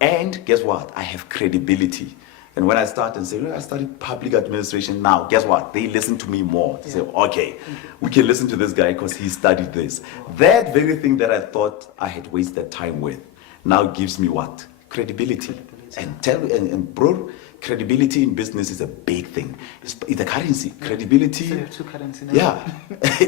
And guess what? I have credibility. And when I start and say, look, I studied public administration now, guess what? They listen to me more. They say, okay, we can listen to this guy because he studied this. That very thing that I thought I had wasted time with now gives me what? Credibility. And bro, credibility in business is a big thing. It's a currency. Credibility. So you have two currency now. Yeah.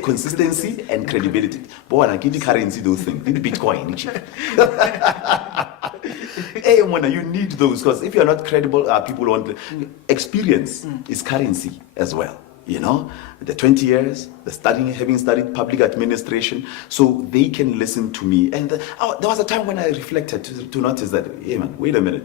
Consistency and credibility. Boy, I give the currency those things. Give the Bitcoin. Hey, Mona, you need those because if you're not credible, people want experience is currency as well. You know, the 20 years, the studying, having studied public administration, so they can listen to me. And there was a time when I reflected to notice that, hey man, wait a minute.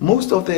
Most of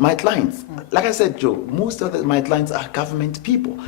my clients, like I said, Joe, most of my clients are government people.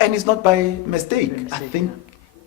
And it's not by mistake. I think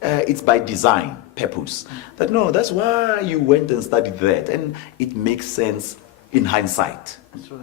it's by design, purpose. That no, that's why you went and studied that. And it makes sense in hindsight. That's right.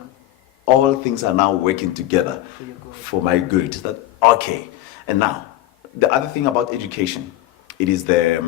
All things are now working together for my good. That okay. And now, the other thing about education, it is the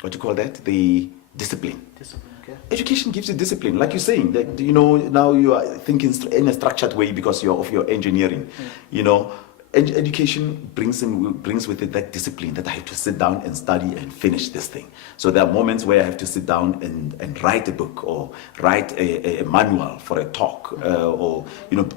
what do you call that? The discipline. Discipline, okay. Education gives you discipline, like you're saying. That you know now you are thinking in a structured way because of your engineering. You know, education brings with it that discipline that I have to sit down and study and finish this thing. So there are moments where I have to sit down and write a book or write a manual for a talk or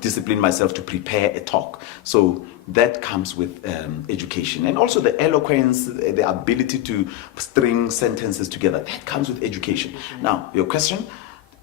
discipline myself to prepare a talk. So that comes with education, and also the eloquence, the ability to string sentences together. That comes with education. Now, your question,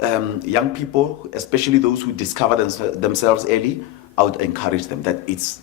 young people, especially those who discover themselves early, I would encourage them that it's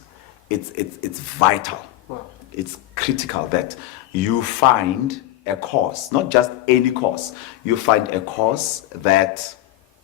vital. Wow. It's critical that you find a course, not just any course. You find a course that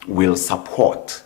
will support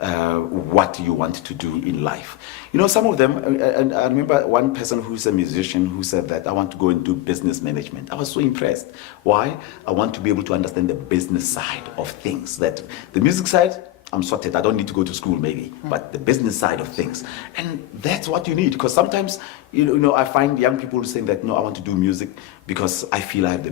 what you want to do in life. You know, some of them, and I remember one person who's a musician who said that I want to go and do business management. I was so impressed. Why? I want to be able to understand the business side of things. That the music side, I'm sorted. I don't need to go to school maybe, but the business side of things. And that's what you need, because sometimes, I find young people saying that, no, I want to do music because I feel I have the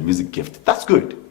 music gift. That's good.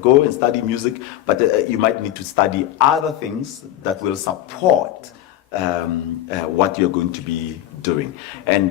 Go and study music, but you might need to study other things that will support what you're going to be doing. And,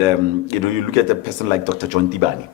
you look at a person like Dr. John Tibani,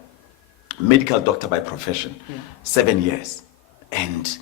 medical doctor by profession, 7 years. And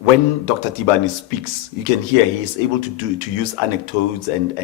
when Dr. Tibani speaks, you can hear he is able to use anecdotes and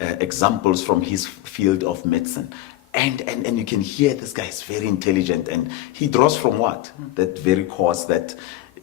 examples from his field of medicine. And you can hear this guy is very intelligent, and he draws from what? That very course that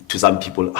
to some people,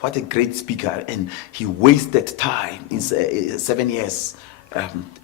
what a great speaker. And he wasted time in 7 years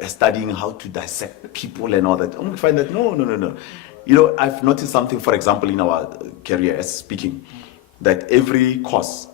studying how to dissect people and all that. I'm going to find that, no. I've noticed something, for example, in our career as speaking, that every course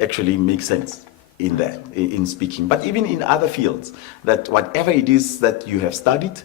actually makes sense in speaking. But even in other fields, that whatever it is that you have studied,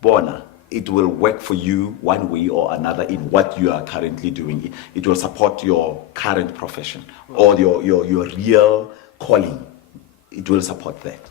Bona, it will work for you one way or another in what you are currently doing. It will support your current profession or your real calling. It will support that.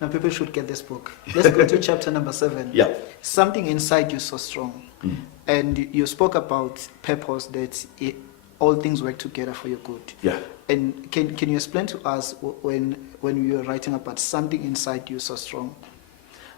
Now people should get this book. Let's go to chapter number 7. Yeah. Something inside you so strong. And you spoke about purpose, that all things work together for your good. Yeah. And can you explain to us when you were writing about something inside you so strong?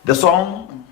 The song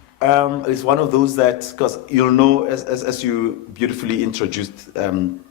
is one of those that, because you'll know as you beautifully introduced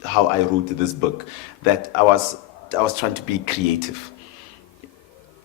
how I wrote this book, that I was trying to be creative.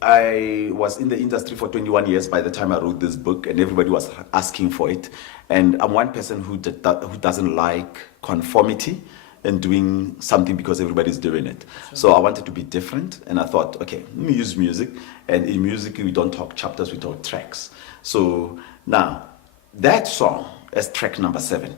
I was in the industry for 21 years by the time I wrote this book, and everybody was asking for it. And I'm one person who doesn't like conformity and doing something because everybody's doing it. Sure. So I wanted to be different, and I thought, okay, let me use music. And in music, we don't talk chapters, we talk tracks. So now, that song, as track number 7,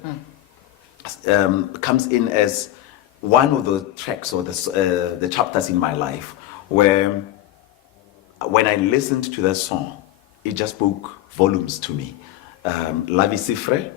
comes in as one of the tracks or the chapters in my life where, when I listened to that song, it just spoke volumes to me. Lavi Sifre,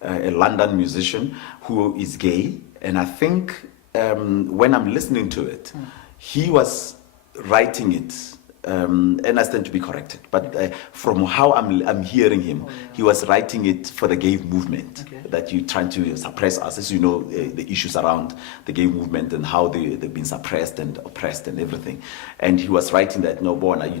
a London musician who is gay, and I think when I'm listening to it, he was writing it, and I stand to be corrected, but from how I'm hearing him, he was writing it for the gay movement, that you're trying to suppress us, as you know, the issues around the gay movement and how they've been suppressed and oppressed and everything. And he was writing that, no, Born, are you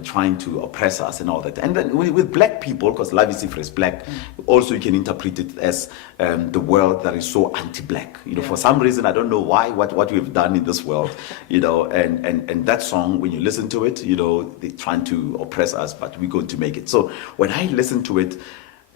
trying to oppress us and all that? And then with black people, because Love is Ifra is black, also you can interpret it as the world that is so anti-black. You know, for some reason, I don't know why, what we've done in this world, you know, and that song, when you listen to it, you know, they're trying to oppress us, but we're going to make it. So when I listened to it,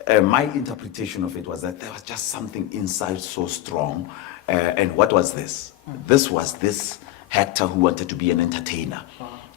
my interpretation of it was that there was just something inside so strong. And what was this? This was this Hector who wanted to be an entertainer.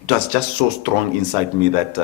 It was just so strong inside me that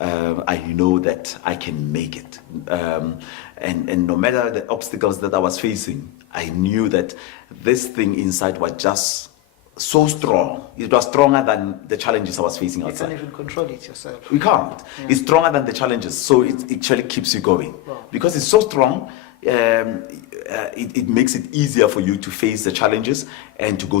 I know that I can make it. And no matter the obstacles that I was facing, I knew that this thing inside was just so strong. It was stronger than the challenges I was facing outside. You can't even control it yourself. We can't. Yeah. It's stronger than the challenges, so it actually keeps you going. Wow. Because it's so strong, it makes it easier for you to face the challenges and to go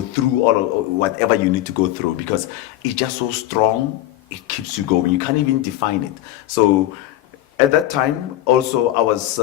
through all of whatever you need to go through, because it's just so strong, it keeps you going. You can't even define it. So at that time, also, I was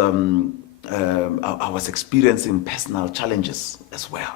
experiencing personal challenges as well.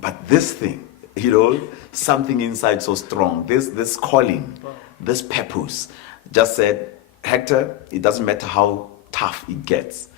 But this thing, you know, something inside so strong, this calling, this purpose, just said, Hector, it doesn't matter how tough it gets.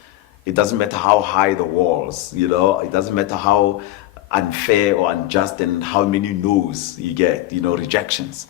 It doesn't matter how high the walls, you know, it doesn't matter how unfair or unjust and how many no's you get, you know, rejections.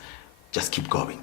Just keep going.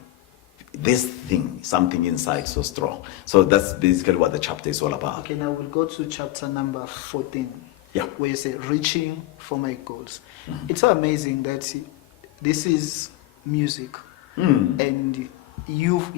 This thing, something inside so strong. So that's basically what the chapter is all about. Okay, now we'll go to chapter number 14. Yeah. Where you say, reaching for my goals. It's so amazing that this is music, and you've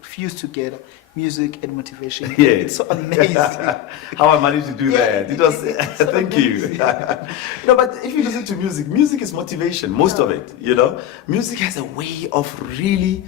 fused together music and motivation. Yeah. It's so amazing. How I managed to do that. It was so thank you. No, but if you listen to music is motivation, most of it, you know. Music has a way of really,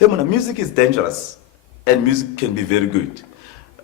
music is dangerous and music can be very good.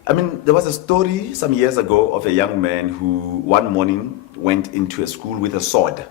I mean, there was a story some years ago of a young man who one morning went into a school with a sword.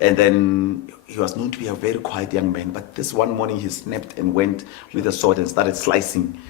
And then he was known to be a very quiet young man, but this one morning he snapped and went with a sword and started slicing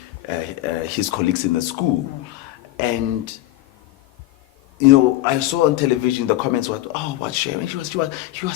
his colleagues in the school. And, you know, I saw on television the comments were, oh, what shame. He was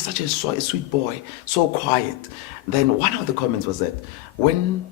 such a sweet boy, so quiet. Then one of the comments was that when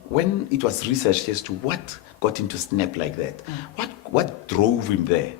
it was researched as to what got him to snap like that, what drove him there?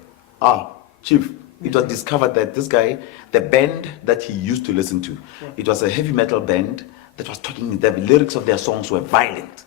Chief, it was discovered that this guy, the band that he used to listen to, it was a heavy metal band that was talking, the lyrics of their songs were violent.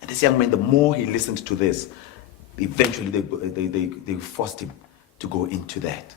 And this young man, the more he listened to this, eventually they forced him to go into that.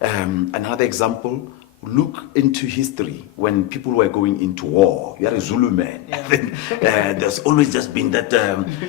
Another example, look into history when people were going into war. You are a Zulu man. I think there's always just been that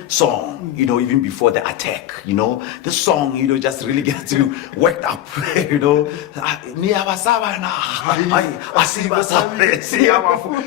song, you know, even before the attack, you know. This song, you know, just really gets you worked up, you know.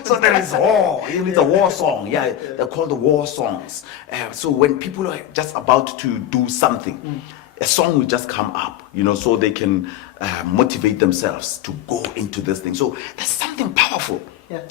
So there is war. It's a war song. Yeah, they're called the war songs. So when people are just about to do something, a song will just come up, you know, so they can motivate themselves to go into this thing. So there's something powerful,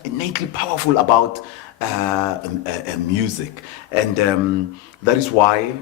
innately powerful about music. And that is why,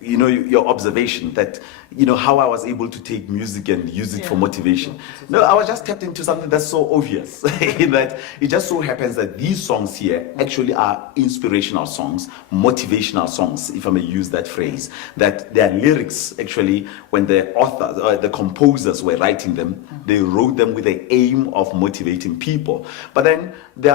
you know, your observation that, you know, how I was able to take music and use it for motivation. No, I was just tapped into something that's so obvious that it just so happens that these songs here actually are inspirational songs, motivational songs, if I may use that phrase, that their lyrics actually, when the authors or the composers were writing them, they wrote them with the aim of motivating people. But then there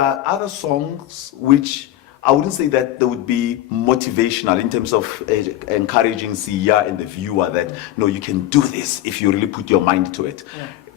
are other songs which I wouldn't say that they would be motivational in terms of encouraging Sia and the viewer that, no, you can do this if you really put your mind to it.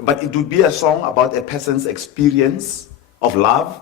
But it would be a song about a person's experience of love.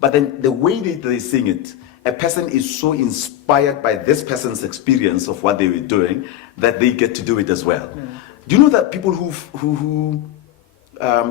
But then the way that they sing it, a person is so inspired by this person's experience of what they were doing that they get to do it as well. Do you know that people who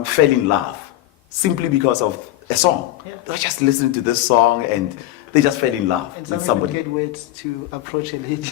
fell in love simply because of a song? They were just listening to this song and they just fell in love and with somebody. Get words to approach a lady.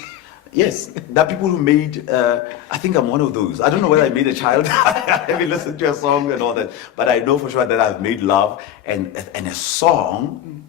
Yes, there are people who made, I think I'm one of those. I don't know whether I made a child. I haven't listened to a song and all that, but I know for sure that I've made love, and a song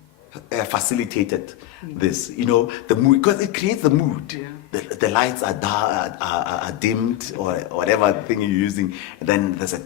facilitated this, you know, the mood, because it creates the mood. Yeah. The lights are, are dimmed, or whatever thing you're using, and then there's a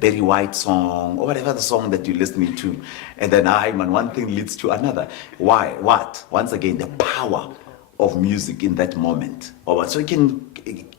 Barry White song, or whatever the song that you're listening to, and then one thing leads to another. Why? What? Once again, the power of music in that moment. So it can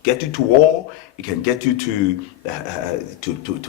get you to war, it can get you to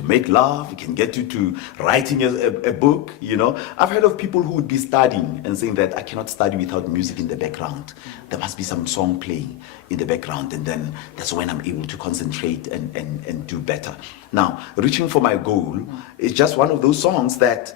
make love, it can get you to writing a book, you know. I've heard of people who would be studying and saying that I cannot study without music in the background. There must be some song playing in the background, and then that's when I'm able to concentrate and do better. Now, Reaching for My Goal is just one of those songs that,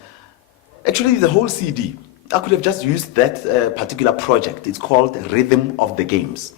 actually the whole CD, I could have just used that particular project. It's called Rhythm of the Games.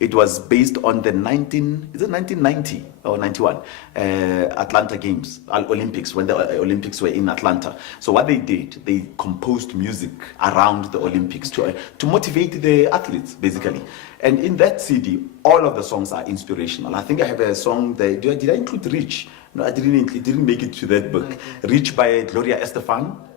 It was based on the 1990 or 91 Atlanta Games, Olympics, when the Olympics were in Atlanta. So what they did, they composed music around the Olympics to motivate the athletes, basically. And in that CD, all of the songs are inspirational. I think I have a song there. Did I include Reach? No, I didn't. It didn't make it to that book. Reach by Gloria Estefan.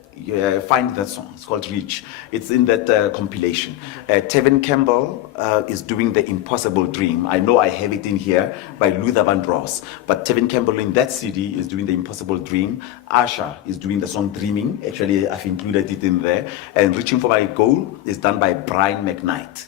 Find that song. It's called Reach. It's in that compilation. Tevin Campbell is doing The Impossible Dream. I know I have it in here by Luther Vandross, but Tevin Campbell in that CD is doing The Impossible Dream. Asha is doing the song Dreaming. Actually, I've included it in there. And Reaching for My Goal is done by Brian McKnight.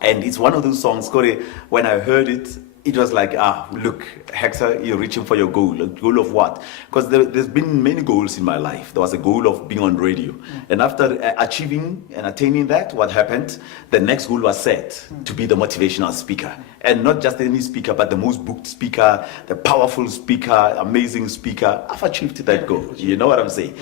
And it's one of those songs, Corey, when I heard it, it was like, look, Hector, you're reaching for your goal. A goal of what? Because there's been many goals in my life. There was a goal of being on radio. And after achieving and attaining that, what happened? The next goal was set to be the motivational speaker. And not just any speaker, but the most booked speaker, the powerful speaker, amazing speaker. I've achieved that goal. You know what I'm saying?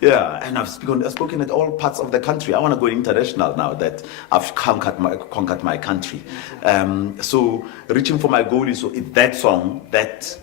Yeah. And I've spoken at all parts of the country. I want to go international now that I've conquered my country. So Reaching for My Goal is that song that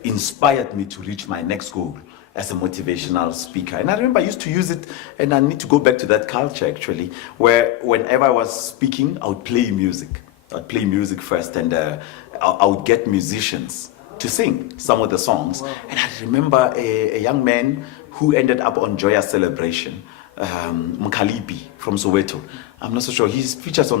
inspired me to reach my next goal as a motivational speaker. And I remember I used to use it, and I need to go back to that culture actually, where whenever I was speaking, I would play music. I'd play music first, and I would get musicians to sing some of the songs. Wow. And I remember a young man who ended up on Joyous Celebration, Mkhalipi from Soweto. I'm not so sure. He features on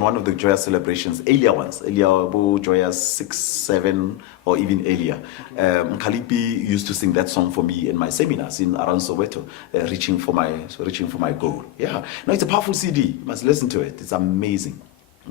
one of the Joyous Celebrations, earlier ones, Joyous 6, 7, or even earlier. Mkhalipi used to sing that song for me in my seminars in around Soweto, reaching for my goal. Yeah, no, it's a powerful CD. You must listen to it. It's amazing.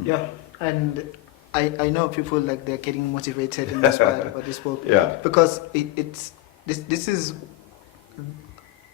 Yeah, and I know people like they're getting motivated and inspired by this book. Yeah, because this is.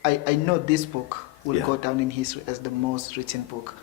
I know this book will go down in history as the most written book.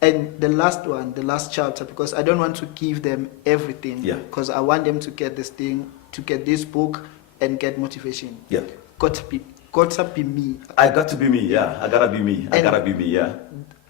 And the last chapter, because I don't want to give them everything, because I want them to get this thing, to get this book and get motivation. Yeah. Got to be me. I got to be me, yeah. I gotta be me. I gotta be me, yeah.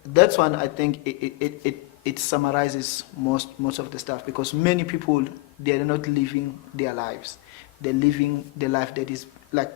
That's one, I think it summarizes most of the stuff, because many people, they're not living their lives. They're living the life that is like,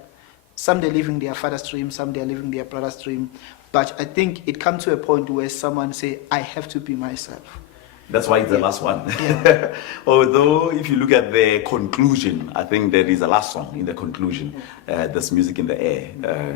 some they're living their father's dream, some they're living their brother's dream. But I think it comes to a point where someone say, I have to be myself. That's why it's the last one. Yeah. Although, if you look at the conclusion, I think there is a last song in the conclusion. There's music in the air,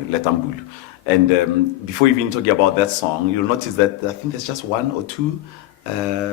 Letambulu. And before even talking about that song, you'll notice that I think there's just one or two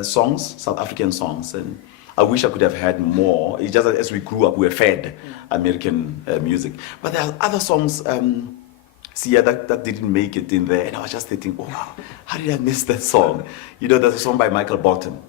songs, South African songs. And I wish I could have had more. It's just that as we grew up, we were fed American music. But there are other songs, that didn't make it in there. And I was just thinking, oh, wow, how did I miss that song? You know, there's a song by Michael Bolton,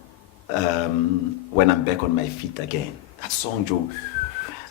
When I'm Back on My Feet Again. That song, Joe.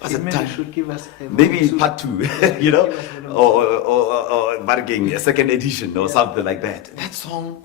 Maybe you should give us maybe part 2, you know, or Barging, a second edition or something like that. That song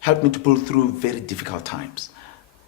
helped me to pull through very difficult times,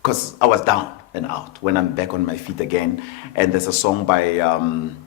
because I was down and out. When I'm Back on My Feet Again. And there's a song by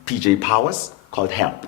PJ Powers called Help.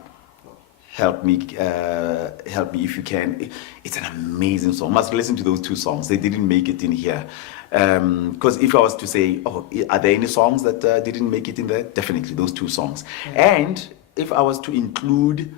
Help me if you can. It's an amazing song. Must listen to those two songs. They didn't make it in here. Because if I was to say, are there any songs that didn't make it in there? Definitely those two songs. And if I was to include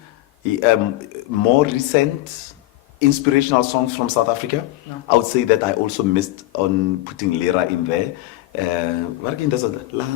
more recent, inspirational songs from South Africa. No. I would say that I also missed on putting Lera in there. What again does it? La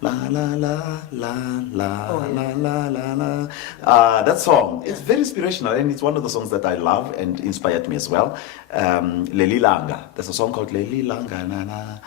la la la la la Oh, yeah. la la la. That song, it's very inspirational, and it's one of the songs that I love and inspired me as well. Leli Langa. There's a song called Leli Langa. Na na.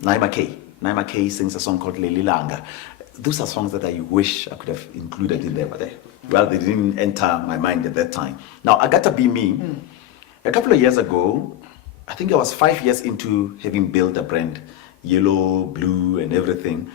Naima K. Naima K sings a song called Leli Langa. Those are songs that I wish I could have included in there, but they didn't enter my mind at that time. Now, I Gotta Be Me. A couple of years ago, I think I was 5 years into having built a brand, yellow, blue, and everything.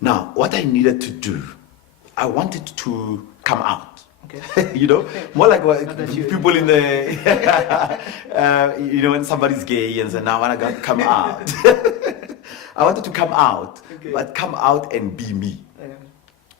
Now, what I needed to do, I wanted to come out. Okay. You know, more like what Not that you- people in the, you know, when somebody's gay and say, now I got to come out. I wanted to come out, Okay. but come out and be me. Yeah.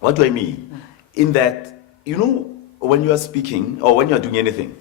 What do I mean? In that, you know, when you are speaking or when you are doing anything,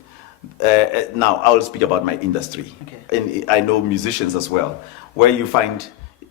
now I will speak about my industry. Okay. And I know musicians as well, where you find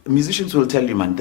musicians will tell you, man,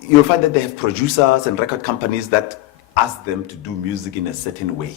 you'll find that they have producers and record companies that ask them to do music in a certain way.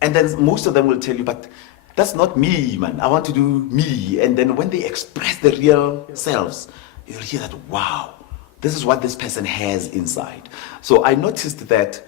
And then most of them will tell you, but that's not me, man. I want to do me. And then when they express their real selves, you'll hear that, wow, this is what this person has inside. So I noticed that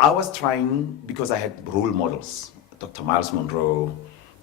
I was trying, because I had role models, Dr. Miles Monroe,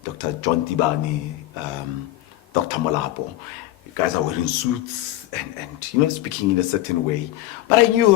Dr. John Tibani, Dr. Molapo. You guys are wearing suits and you know, speaking in a certain way. But I knew,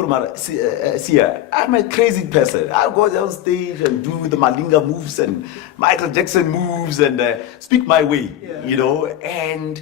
I'm a crazy person. I'll go on stage and do the Malinga moves and Michael Jackson moves and speak my way, you know, and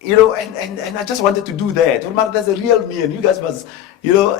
I just wanted to do that. Well, there's a real me, and you guys must, you know,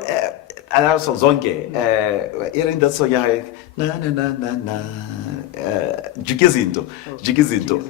and also Zonke, hearing that song, na na na na na, Jikizinto.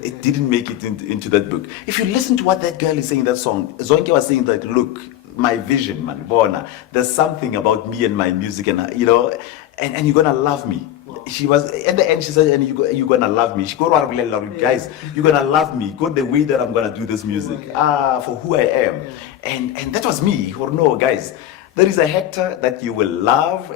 It didn't make it into that book. If you listen to what that girl is saying in that song, Zonke was saying that, look, my vision, man, Bona, there's something about me and my music, and you know, and you're gonna love me. She was at the end. She said, "And you're gonna love me." She go, guys, you're gonna love me. Go the way that I'm gonna do this music, for who I am, and that was me. Or no, guys, there is a Hector that you will love,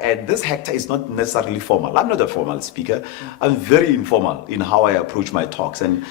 and this Hector is not necessarily formal. I'm not a formal speaker. I'm very informal in how I approach my talks, and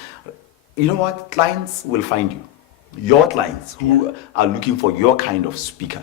you know what? Clients will find you. Your clients who are looking for your kind of speaker,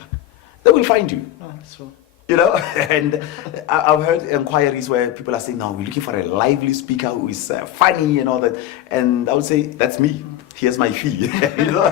they will find you. Oh, that's true. You know, and I've heard inquiries where people are saying, "Now we're looking for a lively speaker who is funny and all that." And I would say, "That's me. Here's my fee." You know,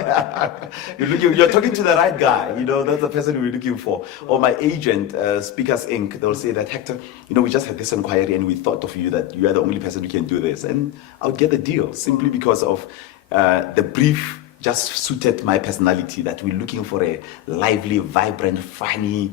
you're talking to the right guy. You know, that's the person we're looking for. Or my agent, Speakers Inc. They'll say that, "Hector, you know, we just had this inquiry and we thought of you, that you are the only person who can do this." And I would get the deal simply because of the brief just suited my personality. That we're looking for a lively, vibrant, funny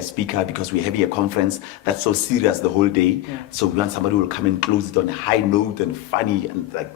speaker, because we're having a conference that's so serious the whole day. So we want somebody who will come and close it on a high note and funny, and like,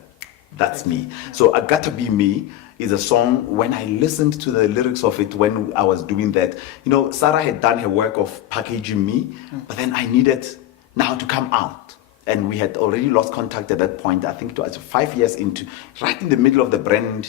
that's me. So I Gotta Be Me is a song. When I listened to the lyrics of it when I was doing that, you know, Sarah had done her work of packaging me, but then I needed now to come out. And we had already lost contact at that point. I think it was 5 years into, right in the middle of the brand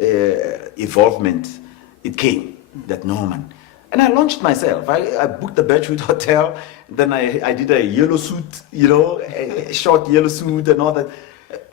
evolvement, it came that, no, man. And I launched myself. I booked the Birchwood Hotel. Then I did a yellow suit, you know, a short yellow suit and all that.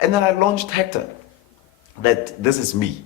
And then I launched Hector. That this is me.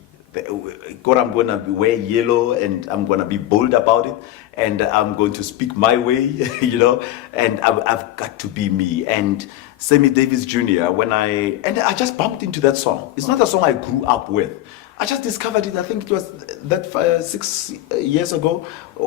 God, I'm going to wear yellow and I'm going to be bold about it. And I'm going to speak my way, you know. And I've got to be me. And Sammy Davis Jr., and I just bumped into that song. It's not a song I grew up with. I just discovered it, I think it was that 6 years ago,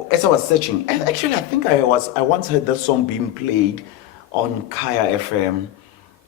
as I was searching. And actually, I think I once heard that song being played on Kaya FM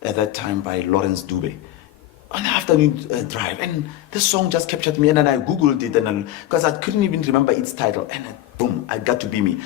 at that time by Lawrence Dube on the afternoon drive. And this song just captured me, and then I Googled it, and because I couldn't even remember its title. And boom, I Got to Be Me.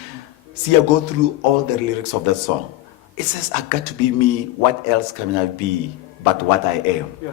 See, I go through all the lyrics of that song. It says, I got to be me, what else can I be but what I am? Yeah.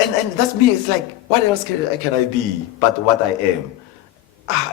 And that's me. It's like, what else can I be but what I am?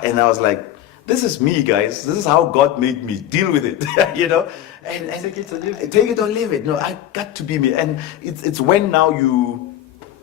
And I was like, this is me, guys. This is how God made me. Deal with it, you know. And Take it or leave it. Take it or leave it. No, I got to be me. And it's when now you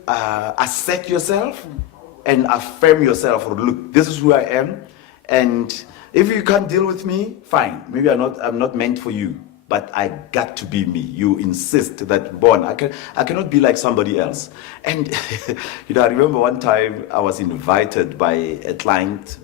assert yourself and affirm yourself. Look, this is who I am. And if you can't deal with me, fine. Maybe I'm not meant for you. but I got to be me. You insist that, born, I cannot be like somebody else. And I remember one time I was invited by a client,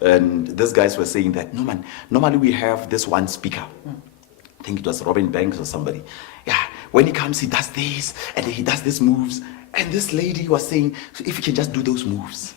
and these guys were saying that, no man, normally we have this one speaker. I think it was Robin Banks or somebody. Yeah, when he comes, he does this, and he does these moves. And this lady was saying, so if you can just do those moves.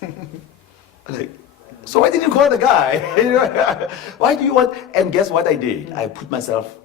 Like, so why didn't you call the guy? Why do you want? And guess what I did? I put myself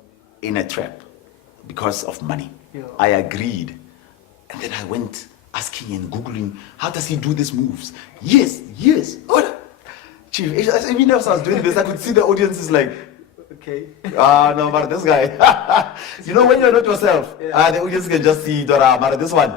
in a trap because of money. Yeah. I agreed. And then I went asking and Googling, how does he do these moves? Yes. Oh, Chief, even if I was doing this, I could see the audience is like, okay. No, but this guy. When you're not yourself, the audience can just see, but this one.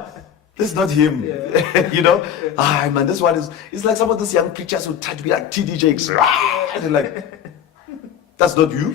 This is not him, Yeah. Man, this one it's like some of those young preachers who try to be like TD Jakes. And they're like, that's not you.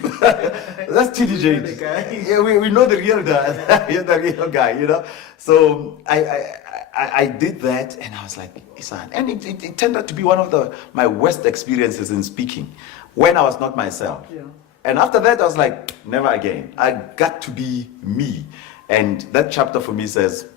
That's TD Jakes. Yeah, we know the real guy. You're the real guy, So I did that, and I was like, and it turned out to be one of my worst experiences in speaking, when I was not myself. Yeah. And after that, I was like, never again. I got to be me. And that chapter for me says,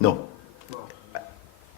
no.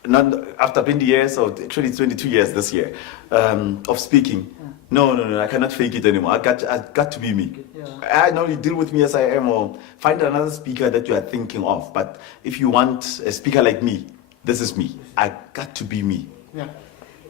Not after 20 years, or actually 22 years this year, of speaking, no, I cannot fake it anymore. I got to be me. Yeah. I know you deal with me as I am, or find another speaker that you are thinking of. But if you want a speaker like me, this is me. I got to be me. Yeah,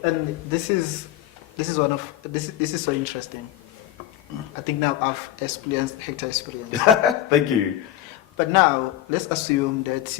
and this is so interesting. I think now I've experienced Hector experience. Thank you. But now let's assume that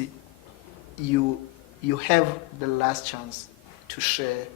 you have the last chance to share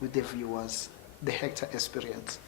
with the viewers the Hector experience.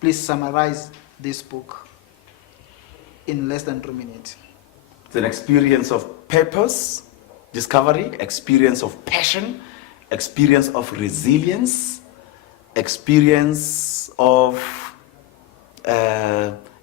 Please summarize this book in less than 3 minutes. It's an experience of purpose, discovery, experience of passion, experience of resilience, experience of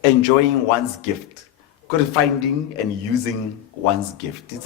enjoying one's gift. Finding and using one's gift. It's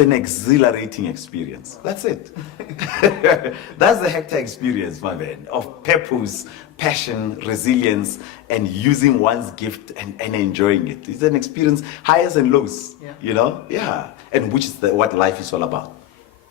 an exhilarating experience. That's it. That's the Hector experience, my man, of purpose, passion, resilience, and using one's gift and enjoying it. It's an experience, highs and lows, Yeah. And which is what life is all about.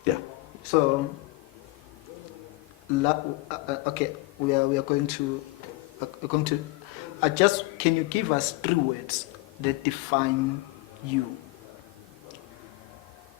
Yeah. So, okay, we are going to, can you give us 3 words that define you?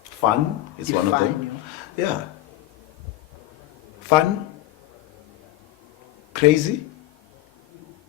Fun is one of them. You. Yeah. Fun, crazy.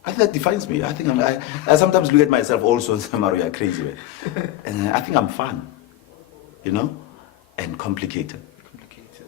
I think that defines me. I think I sometimes look at myself also and say, Mario, you're crazy. Man. And I think I'm fun, and complicated. Complicated.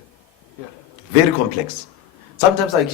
Yeah. Very complex. Sometimes I'm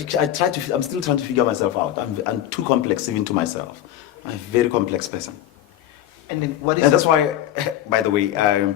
still trying to figure myself out. I'm too complex even to myself. I'm a very complex person. And then what is? And that's why, by the way, I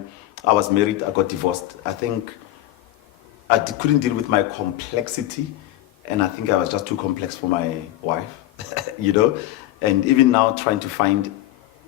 was married. I got divorced. I think I couldn't deal with my complexity, and I think I was just too complex for my wife, And even now, trying to find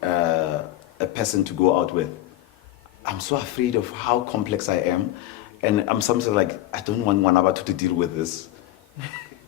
a person to go out with, I'm so afraid of how complex I am, and I'm sometimes like, I don't want one about to deal with this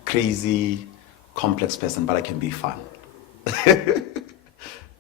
crazy, complex person, but I can be fun.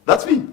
That's me.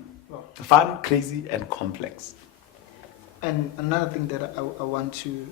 Fun, crazy, and complex. And another thing that I want to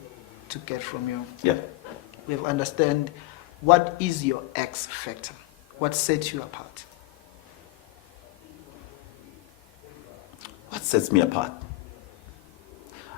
get from you. Yeah. We have understand what is your X factor. What sets you apart? What sets me apart?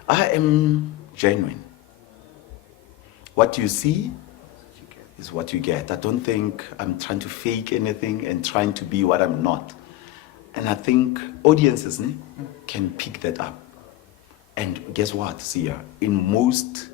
I am genuine. What you see is what you get. I don't think I'm trying to fake anything and trying to be what I'm not. And I think audiences can pick that up. And guess what, Sia? In most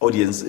audiences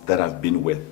that I've been with,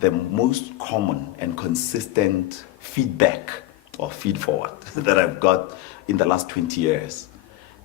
the most common and consistent feedback or feed forward that I've got in the last 20 years,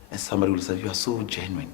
and somebody will say, you are so genuine.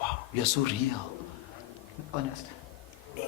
Wow, you are so real. Honest.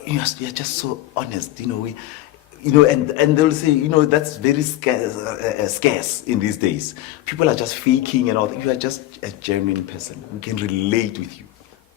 You're just so honest, and they'll say, that's very scarce in these days. People are just faking and all that. You are just a genuine person. We can relate with you.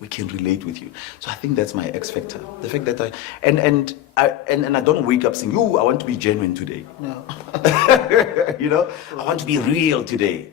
we can relate with you. So I think that's my X factor. The fact that I don't wake up saying, "Oh, I want to be genuine today." No. I want to be real today.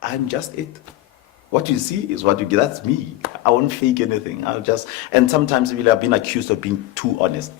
I'm just it. What you see is what you get. That's me. I won't fake anything. And sometimes really I've been accused of being too honest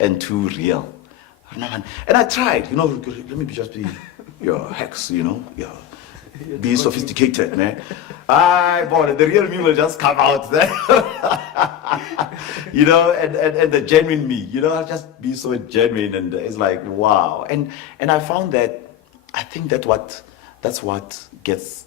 and too real. No, man. And I tried, let me just be your Hex, be sophisticated, man. Boy, the real me will just come out there. And the genuine me, I'll just be so genuine, and it's like, wow. And I found that, I think that's what gets,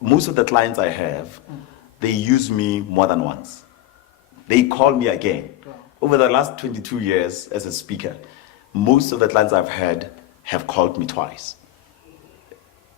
most of the clients I have, they use me more than once. They call me again. Wow. Over the last 22 years as a speaker, most of the clients I've had have called me twice.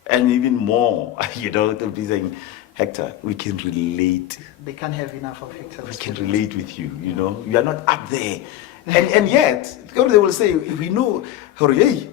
And even more, they'll be saying, Hector, we can relate. They can't have enough of Hector. We can relate with you, You are not up there. And yet, they will say, we know, hey,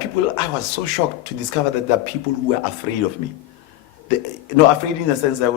people, I was so shocked to discover that there are people who are afraid of me. Afraid in the sense that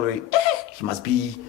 he must be,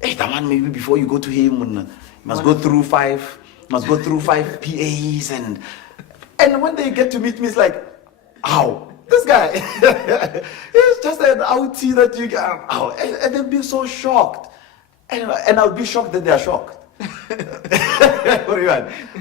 the man, maybe before you go to him, must go through five PAs, and when they get to meet me, it's like, ow, this guy, he's just an outie that you get, and they'll be so shocked, and I'll be shocked that they are shocked.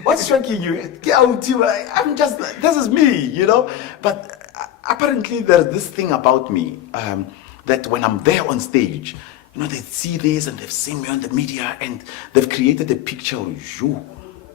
What's shocking you? I'm just, this is me, But apparently there's this thing about me, that when I'm there on stage, they see this and they've seen me on the media and they've created a picture of you,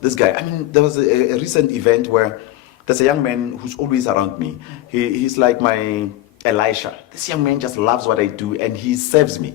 this guy. I mean, there was a recent event where there's a young man who's always around me. He's like my Elisha. This young man just loves what I do and he serves me.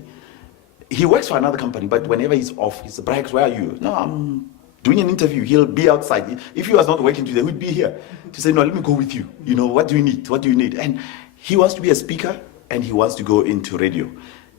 He works for another company, but whenever he's off, he says, Brax, where are you? No, I'm doing an interview. He'll be outside. If he was not working today, he'd be here to say, no, let me go with you. What do you need? What do you need? And he wants to be a speaker and he wants to go into radio.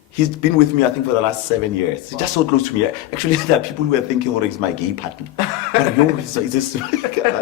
He's been with me, I think, for the last 7 years. He's just so close to me. Actually, there are people who are thinking, he's my gay partner. But I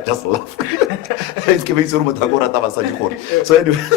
just laugh. So anyway,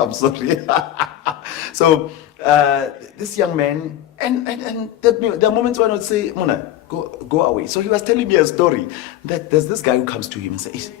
I'm sorry. So this young man, and there are moments when I would say, Mona, go away. So he was telling me a story that there's this guy who comes to him and says, I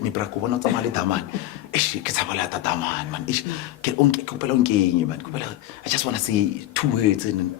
just want to say 2 words. And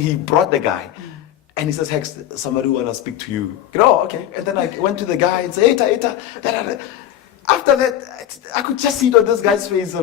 he brought the guy. And he says, Hex, somebody want to speak to you. Okay. And then I went to the guy and said, Eta. After that, I could just see it on this guy's face.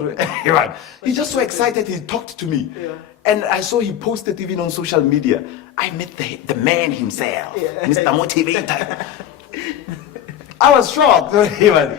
He's just so excited. He talked to me. Yeah. And I saw he posted even on social media. I met the man himself, Mr. Motivator. I was shocked. And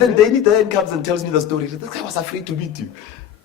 then Danny then comes and tells me the story. This guy was afraid to meet you.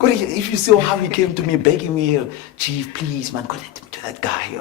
If you saw how he came to me, begging me, Chief, please, man, connect me to that guy.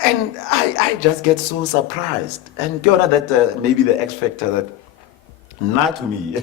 And I just get so surprised. And that maybe the X factor that, not to me,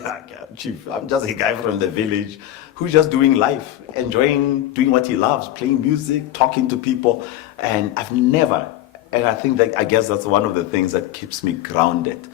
Chief, I'm just a guy from the village who's just doing life, enjoying doing what he loves, playing music, talking to people. And I've never, and I guess that's one of the things that keeps me grounded.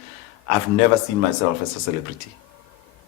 I've never seen myself as a celebrity.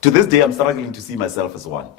To this day, I'm struggling to see myself as one.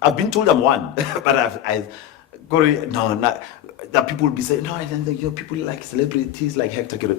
I've been told I'm one, but that people will be saying, no, and people like celebrities like Hector.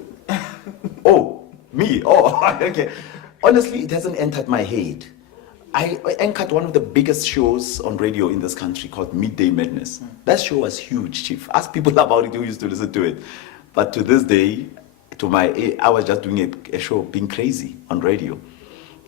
Oh, me? Oh, okay. Honestly, it hasn't entered my head. I anchored one of the biggest shows on radio in this country called Midday Madness. That show was huge, Chief. Ask people about it who used to listen to it. But to this day, I was just doing a show, being crazy on radio.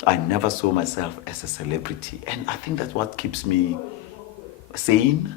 I never saw myself as a celebrity. And I think that's what keeps me sane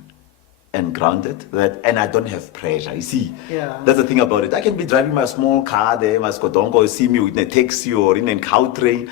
and grounded. And I don't have pressure. You see, that's the thing about it. I can be driving my small car there, my Skodongo, see me in a taxi or in a cow train.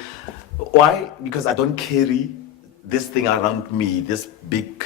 Why? Because I don't carry this thing around me, this big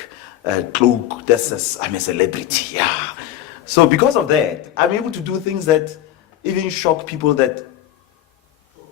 cloak that says I'm a celebrity. Yeah. So because of that, I'm able to do things that even shock people that,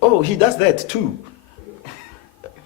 oh, he does that too.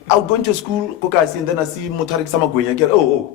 I'll go into school, and then I see Motarik Samagwenya,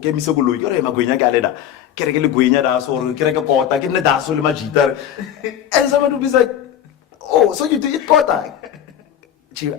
get me so good, you're a Magwenya Galeda, Kerekele Gwenya das or Kereka Kota, get the Dasul Magitar. And someone will be like, oh, so you do eat Kota?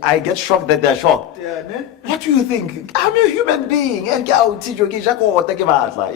I get shocked that they're shocked. Yeah, ne? What do you think? I'm a human being. And you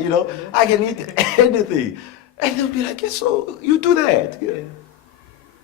know, I can eat anything. And they'll be like, yes, so you do that. Yeah.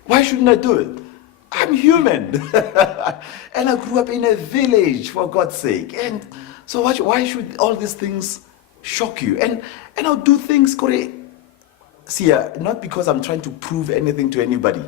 Why shouldn't I do it? I'm human. And I grew up in a village, for God's sake. And so why should all these things shock you? And I'll do things, Corey. See, not because I'm trying to prove anything to anybody.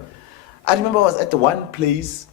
I remember I was at the one place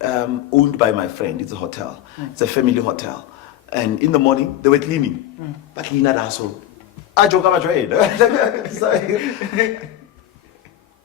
owned by my friend. It's a hotel. It's a family hotel. And in the morning, they were cleaning. But cleaner asshole. I joke about trade.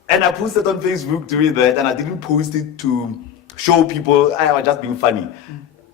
And I posted on Facebook doing that, and I didn't post it to show people I was just being funny.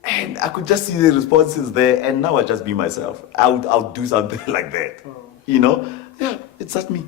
And I could just see the responses there, and now I just be myself. I'll do something like that. You know? Yeah, it's just me.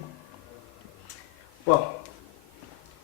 Well,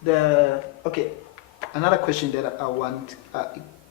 okay, another question that I want,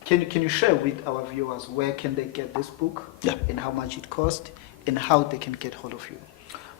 can you share with our viewers where can they get this book? Yeah. And how much it cost, and how they can get hold of you?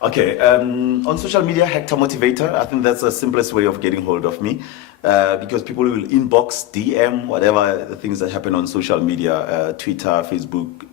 Okay, on social media, Hector Motivator. I think that's the simplest way of getting hold of me, because people will inbox, DM, whatever the things that happen on social media, Twitter, Facebook,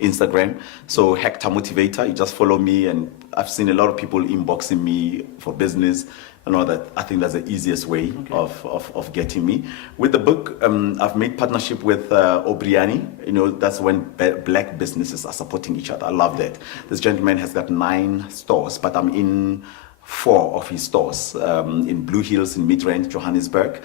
Instagram. So Hector Motivator, you just follow me, and I've seen a lot of people inboxing me for business and all that. I think that's the easiest way of getting me. With the book, I've made partnership with Obriani. You know, that's when black businesses are supporting each other. I love that. This gentleman has got 9 stores, but I'm in 4 of his stores, in Blue Hills in Midrand, Johannesburg,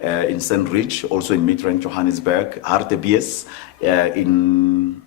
in St. Ridge, also in Midrand, Johannesburg, Hartebees in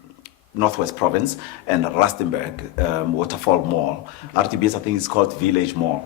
Northwest Province, and Rustenburg, Waterfall Mall. RTBS, I think it's called Village Mall.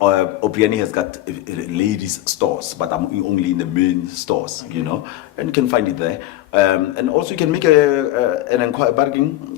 Obriani has got ladies stores, but I'm only in the main stores, you know, and you can find it there. And also you can make an inquiry bargain.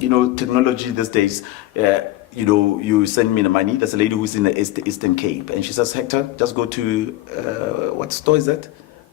You know, technology these days, you know, you send me the money. There's a lady who's in the Eastern Cape, and she says, Hector, just go to, what store is that?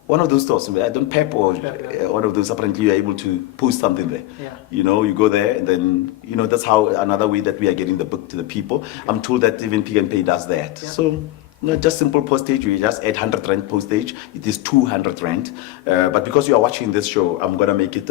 One of those stores, I don't Pep or one of those, apparently you're able to post something there. Yeah. You know, you go there, and then, you know, that's how another way that we are getting the book to the people. Okay. I'm told that even Pick and Pay does that. Yeah. So, you know, just simple postage, you just add 100 Rand postage, it is 200 Rand. But because you are watching this show, I'm going to make it,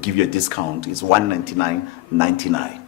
give you a discount. It's 199.99.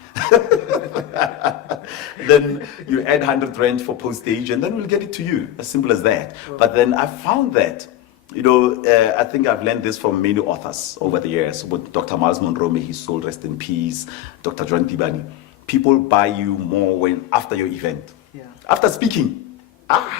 Then you add 100 Rand for postage, and then we'll get it to you. As simple as that. But then I found that, you know, I think I've learned this from many authors over the years. With Dr. Miles Monroe, may his soul rest in peace, Dr. John Tibani. People buy you more after your event. Yeah. After speaking,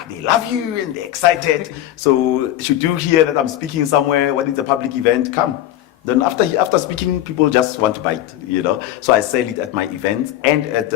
they love you and they're excited. So should you hear that I'm speaking somewhere, when it's a public event, come. Then after speaking, people just want to buy it, you know. So I sell it at my events and at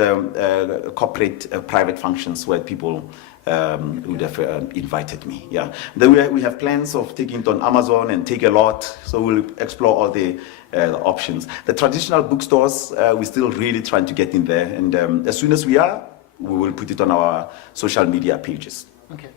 corporate private functions where people would have invited me. Yeah. Then we have plans of taking it on Amazon and Take a Lot. So we'll explore all the options. The traditional bookstores, we're still really trying to get in there. And as soon as we are, we will put it on our social media pages. Okay.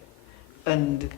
And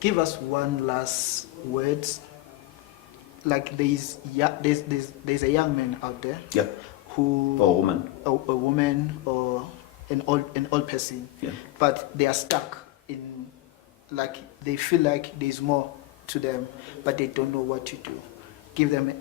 give us one last word. Like there's a young man out there, yeah, who, or a woman or an old person, yeah, but they are stuck in, like they feel like there's more to them, but they don't know what to do. Give them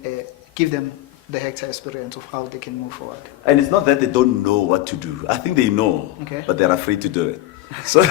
the Hector experience of how they can move forward. And it's not that they don't know what to do. I think they know, but they're afraid to do it. So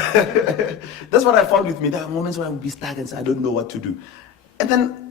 that's what I found with me. There are moments where I would be stuck and say, I don't know what to do, and then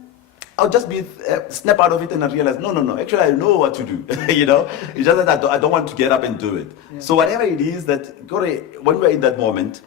I'll just be snap out of it, and I realize, no. Actually, I know what to do. You know, it's just that I don't want to get up and do it. Yeah. So whatever it is that, when we're in that moment,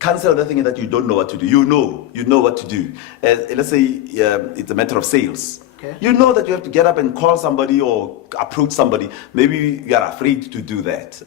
cancel the thing that you don't know what to do. You know what to do. Let's say it's a matter of sales. Okay. You know that you have to get up and call somebody or approach somebody. Maybe you are afraid to do that.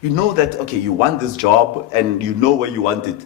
You know that, okay, you want this job and you know where you want it.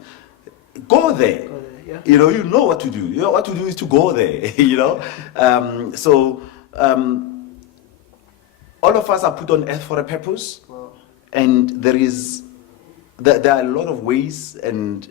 Go there. Yeah. You know what to do. You know what to do is to go there. You know, all of us are put on earth for a purpose. Wow. And there are a lot of ways and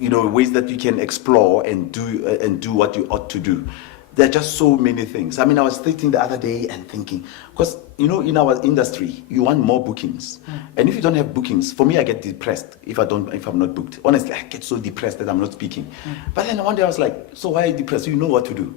ways that you can explore and do what you ought to do. There are just so many things. I mean, I was thinking the other day and thinking, because you know, in our industry, you want more bookings, and if you don't have bookings, for me, I get depressed if I'm not booked. Honestly, I get so depressed that I'm not speaking. But then one day I was like, so why are you depressed? You know what to do.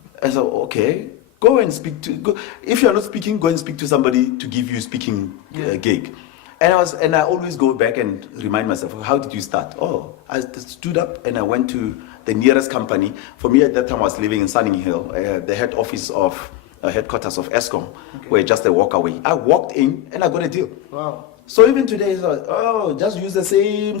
And so, okay, go and speak to. Go, if you're not speaking, go and speak to somebody to give you speaking gig. And I always go back and remind myself, how did you start? Oh, I stood up and I went to the nearest company. For me at that time, I was living in Sunning Hill, the head office of headquarters of ESCOM, where just a walk away. I walked in and I got a deal. Wow. So even today, it's like, oh, just use the same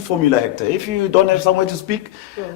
formula, Hector. If you don't have somewhere to speak,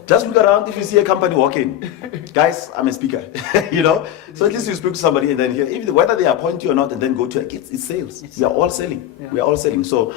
just look around. If you see a company walk in, guys, I'm a speaker, you know. So at least you speak to somebody and then hear, whether they appoint you or not, and then go to it's sales. We are all selling. Yeah. We are all selling. So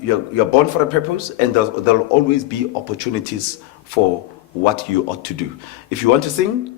you're born for a purpose, and there'll always be opportunities for what you ought to do. If you want to sing,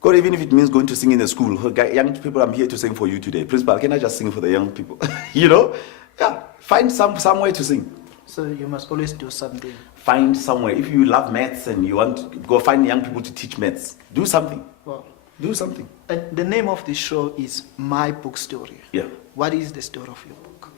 God, even if it means going to sing in the school. Young people, I'm here to sing for you today. Principal, can I just sing for the young people? You know? Yeah, find some way to sing. So you must always do something. Find somewhere. If you love maths and you want to go find young people to teach maths, do something. Wow. Do something. And the name of the show is My Book Story. Yeah. What is the story of your book?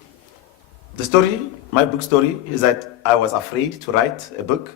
The story, my book story, is that I was afraid to write a book,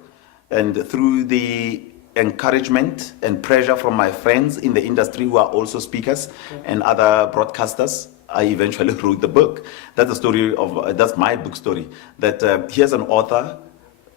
and through the encouragement and pressure from my friends in the industry who are also speakers and other broadcasters, I eventually wrote the book. That's the story of, that's my book story. That here's an author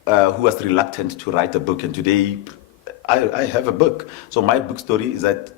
who was reluctant to write a book, and today I have a book. So my book story is that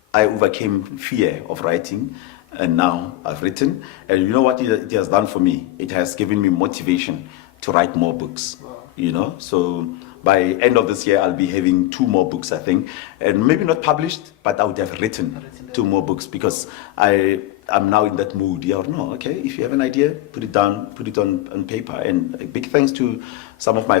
I overcame fear of writing, and now I've written. And you know what it has done for me? It has given me motivation to write more books. Wow. You know, so by end of this year, I'll be having 2 more books, I think, and maybe not published, but I would have written 2 more books, because I'm now in that mood. Yeah, or no, okay, if you have an idea, put it down, put it on paper. And a big thanks to some of my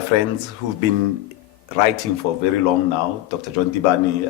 friends who've been writing for very long now, Dr. John Tibani,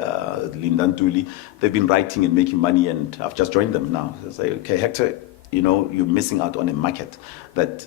Linda Ntuli. They've been writing and making money, and I've just joined them now. So I say, okay, Hector, you know, you're missing out on a market that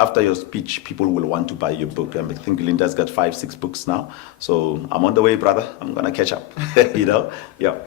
after your speech, people will want to buy your book. I think Linda's got 5-6 books now. So I'm on the way, brother. I'm going to catch up, you know? Yeah.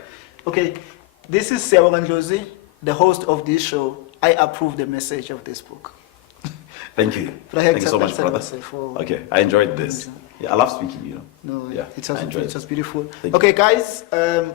Okay. This is Sewagan Josie, the host of this show. I approve the message of this book. Thank you. Thank you so much, brother. Okay. I enjoyed this. Yeah, I love speaking, you know. No, yeah, it was beautiful. Okay, guys,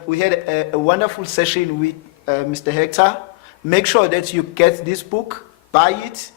we had a wonderful session with Mr. Hector. Make sure that you get this book, buy it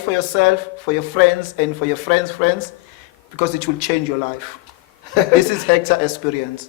for yourself, for your friends, and for your friends' friends, because it will change your life. This is Hector Experience.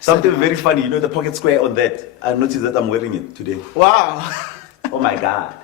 Something very funny, you know, the pocket square on that. I noticed that I'm wearing it today. Wow. Oh my God.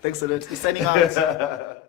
Thanks a lot. He's signing out.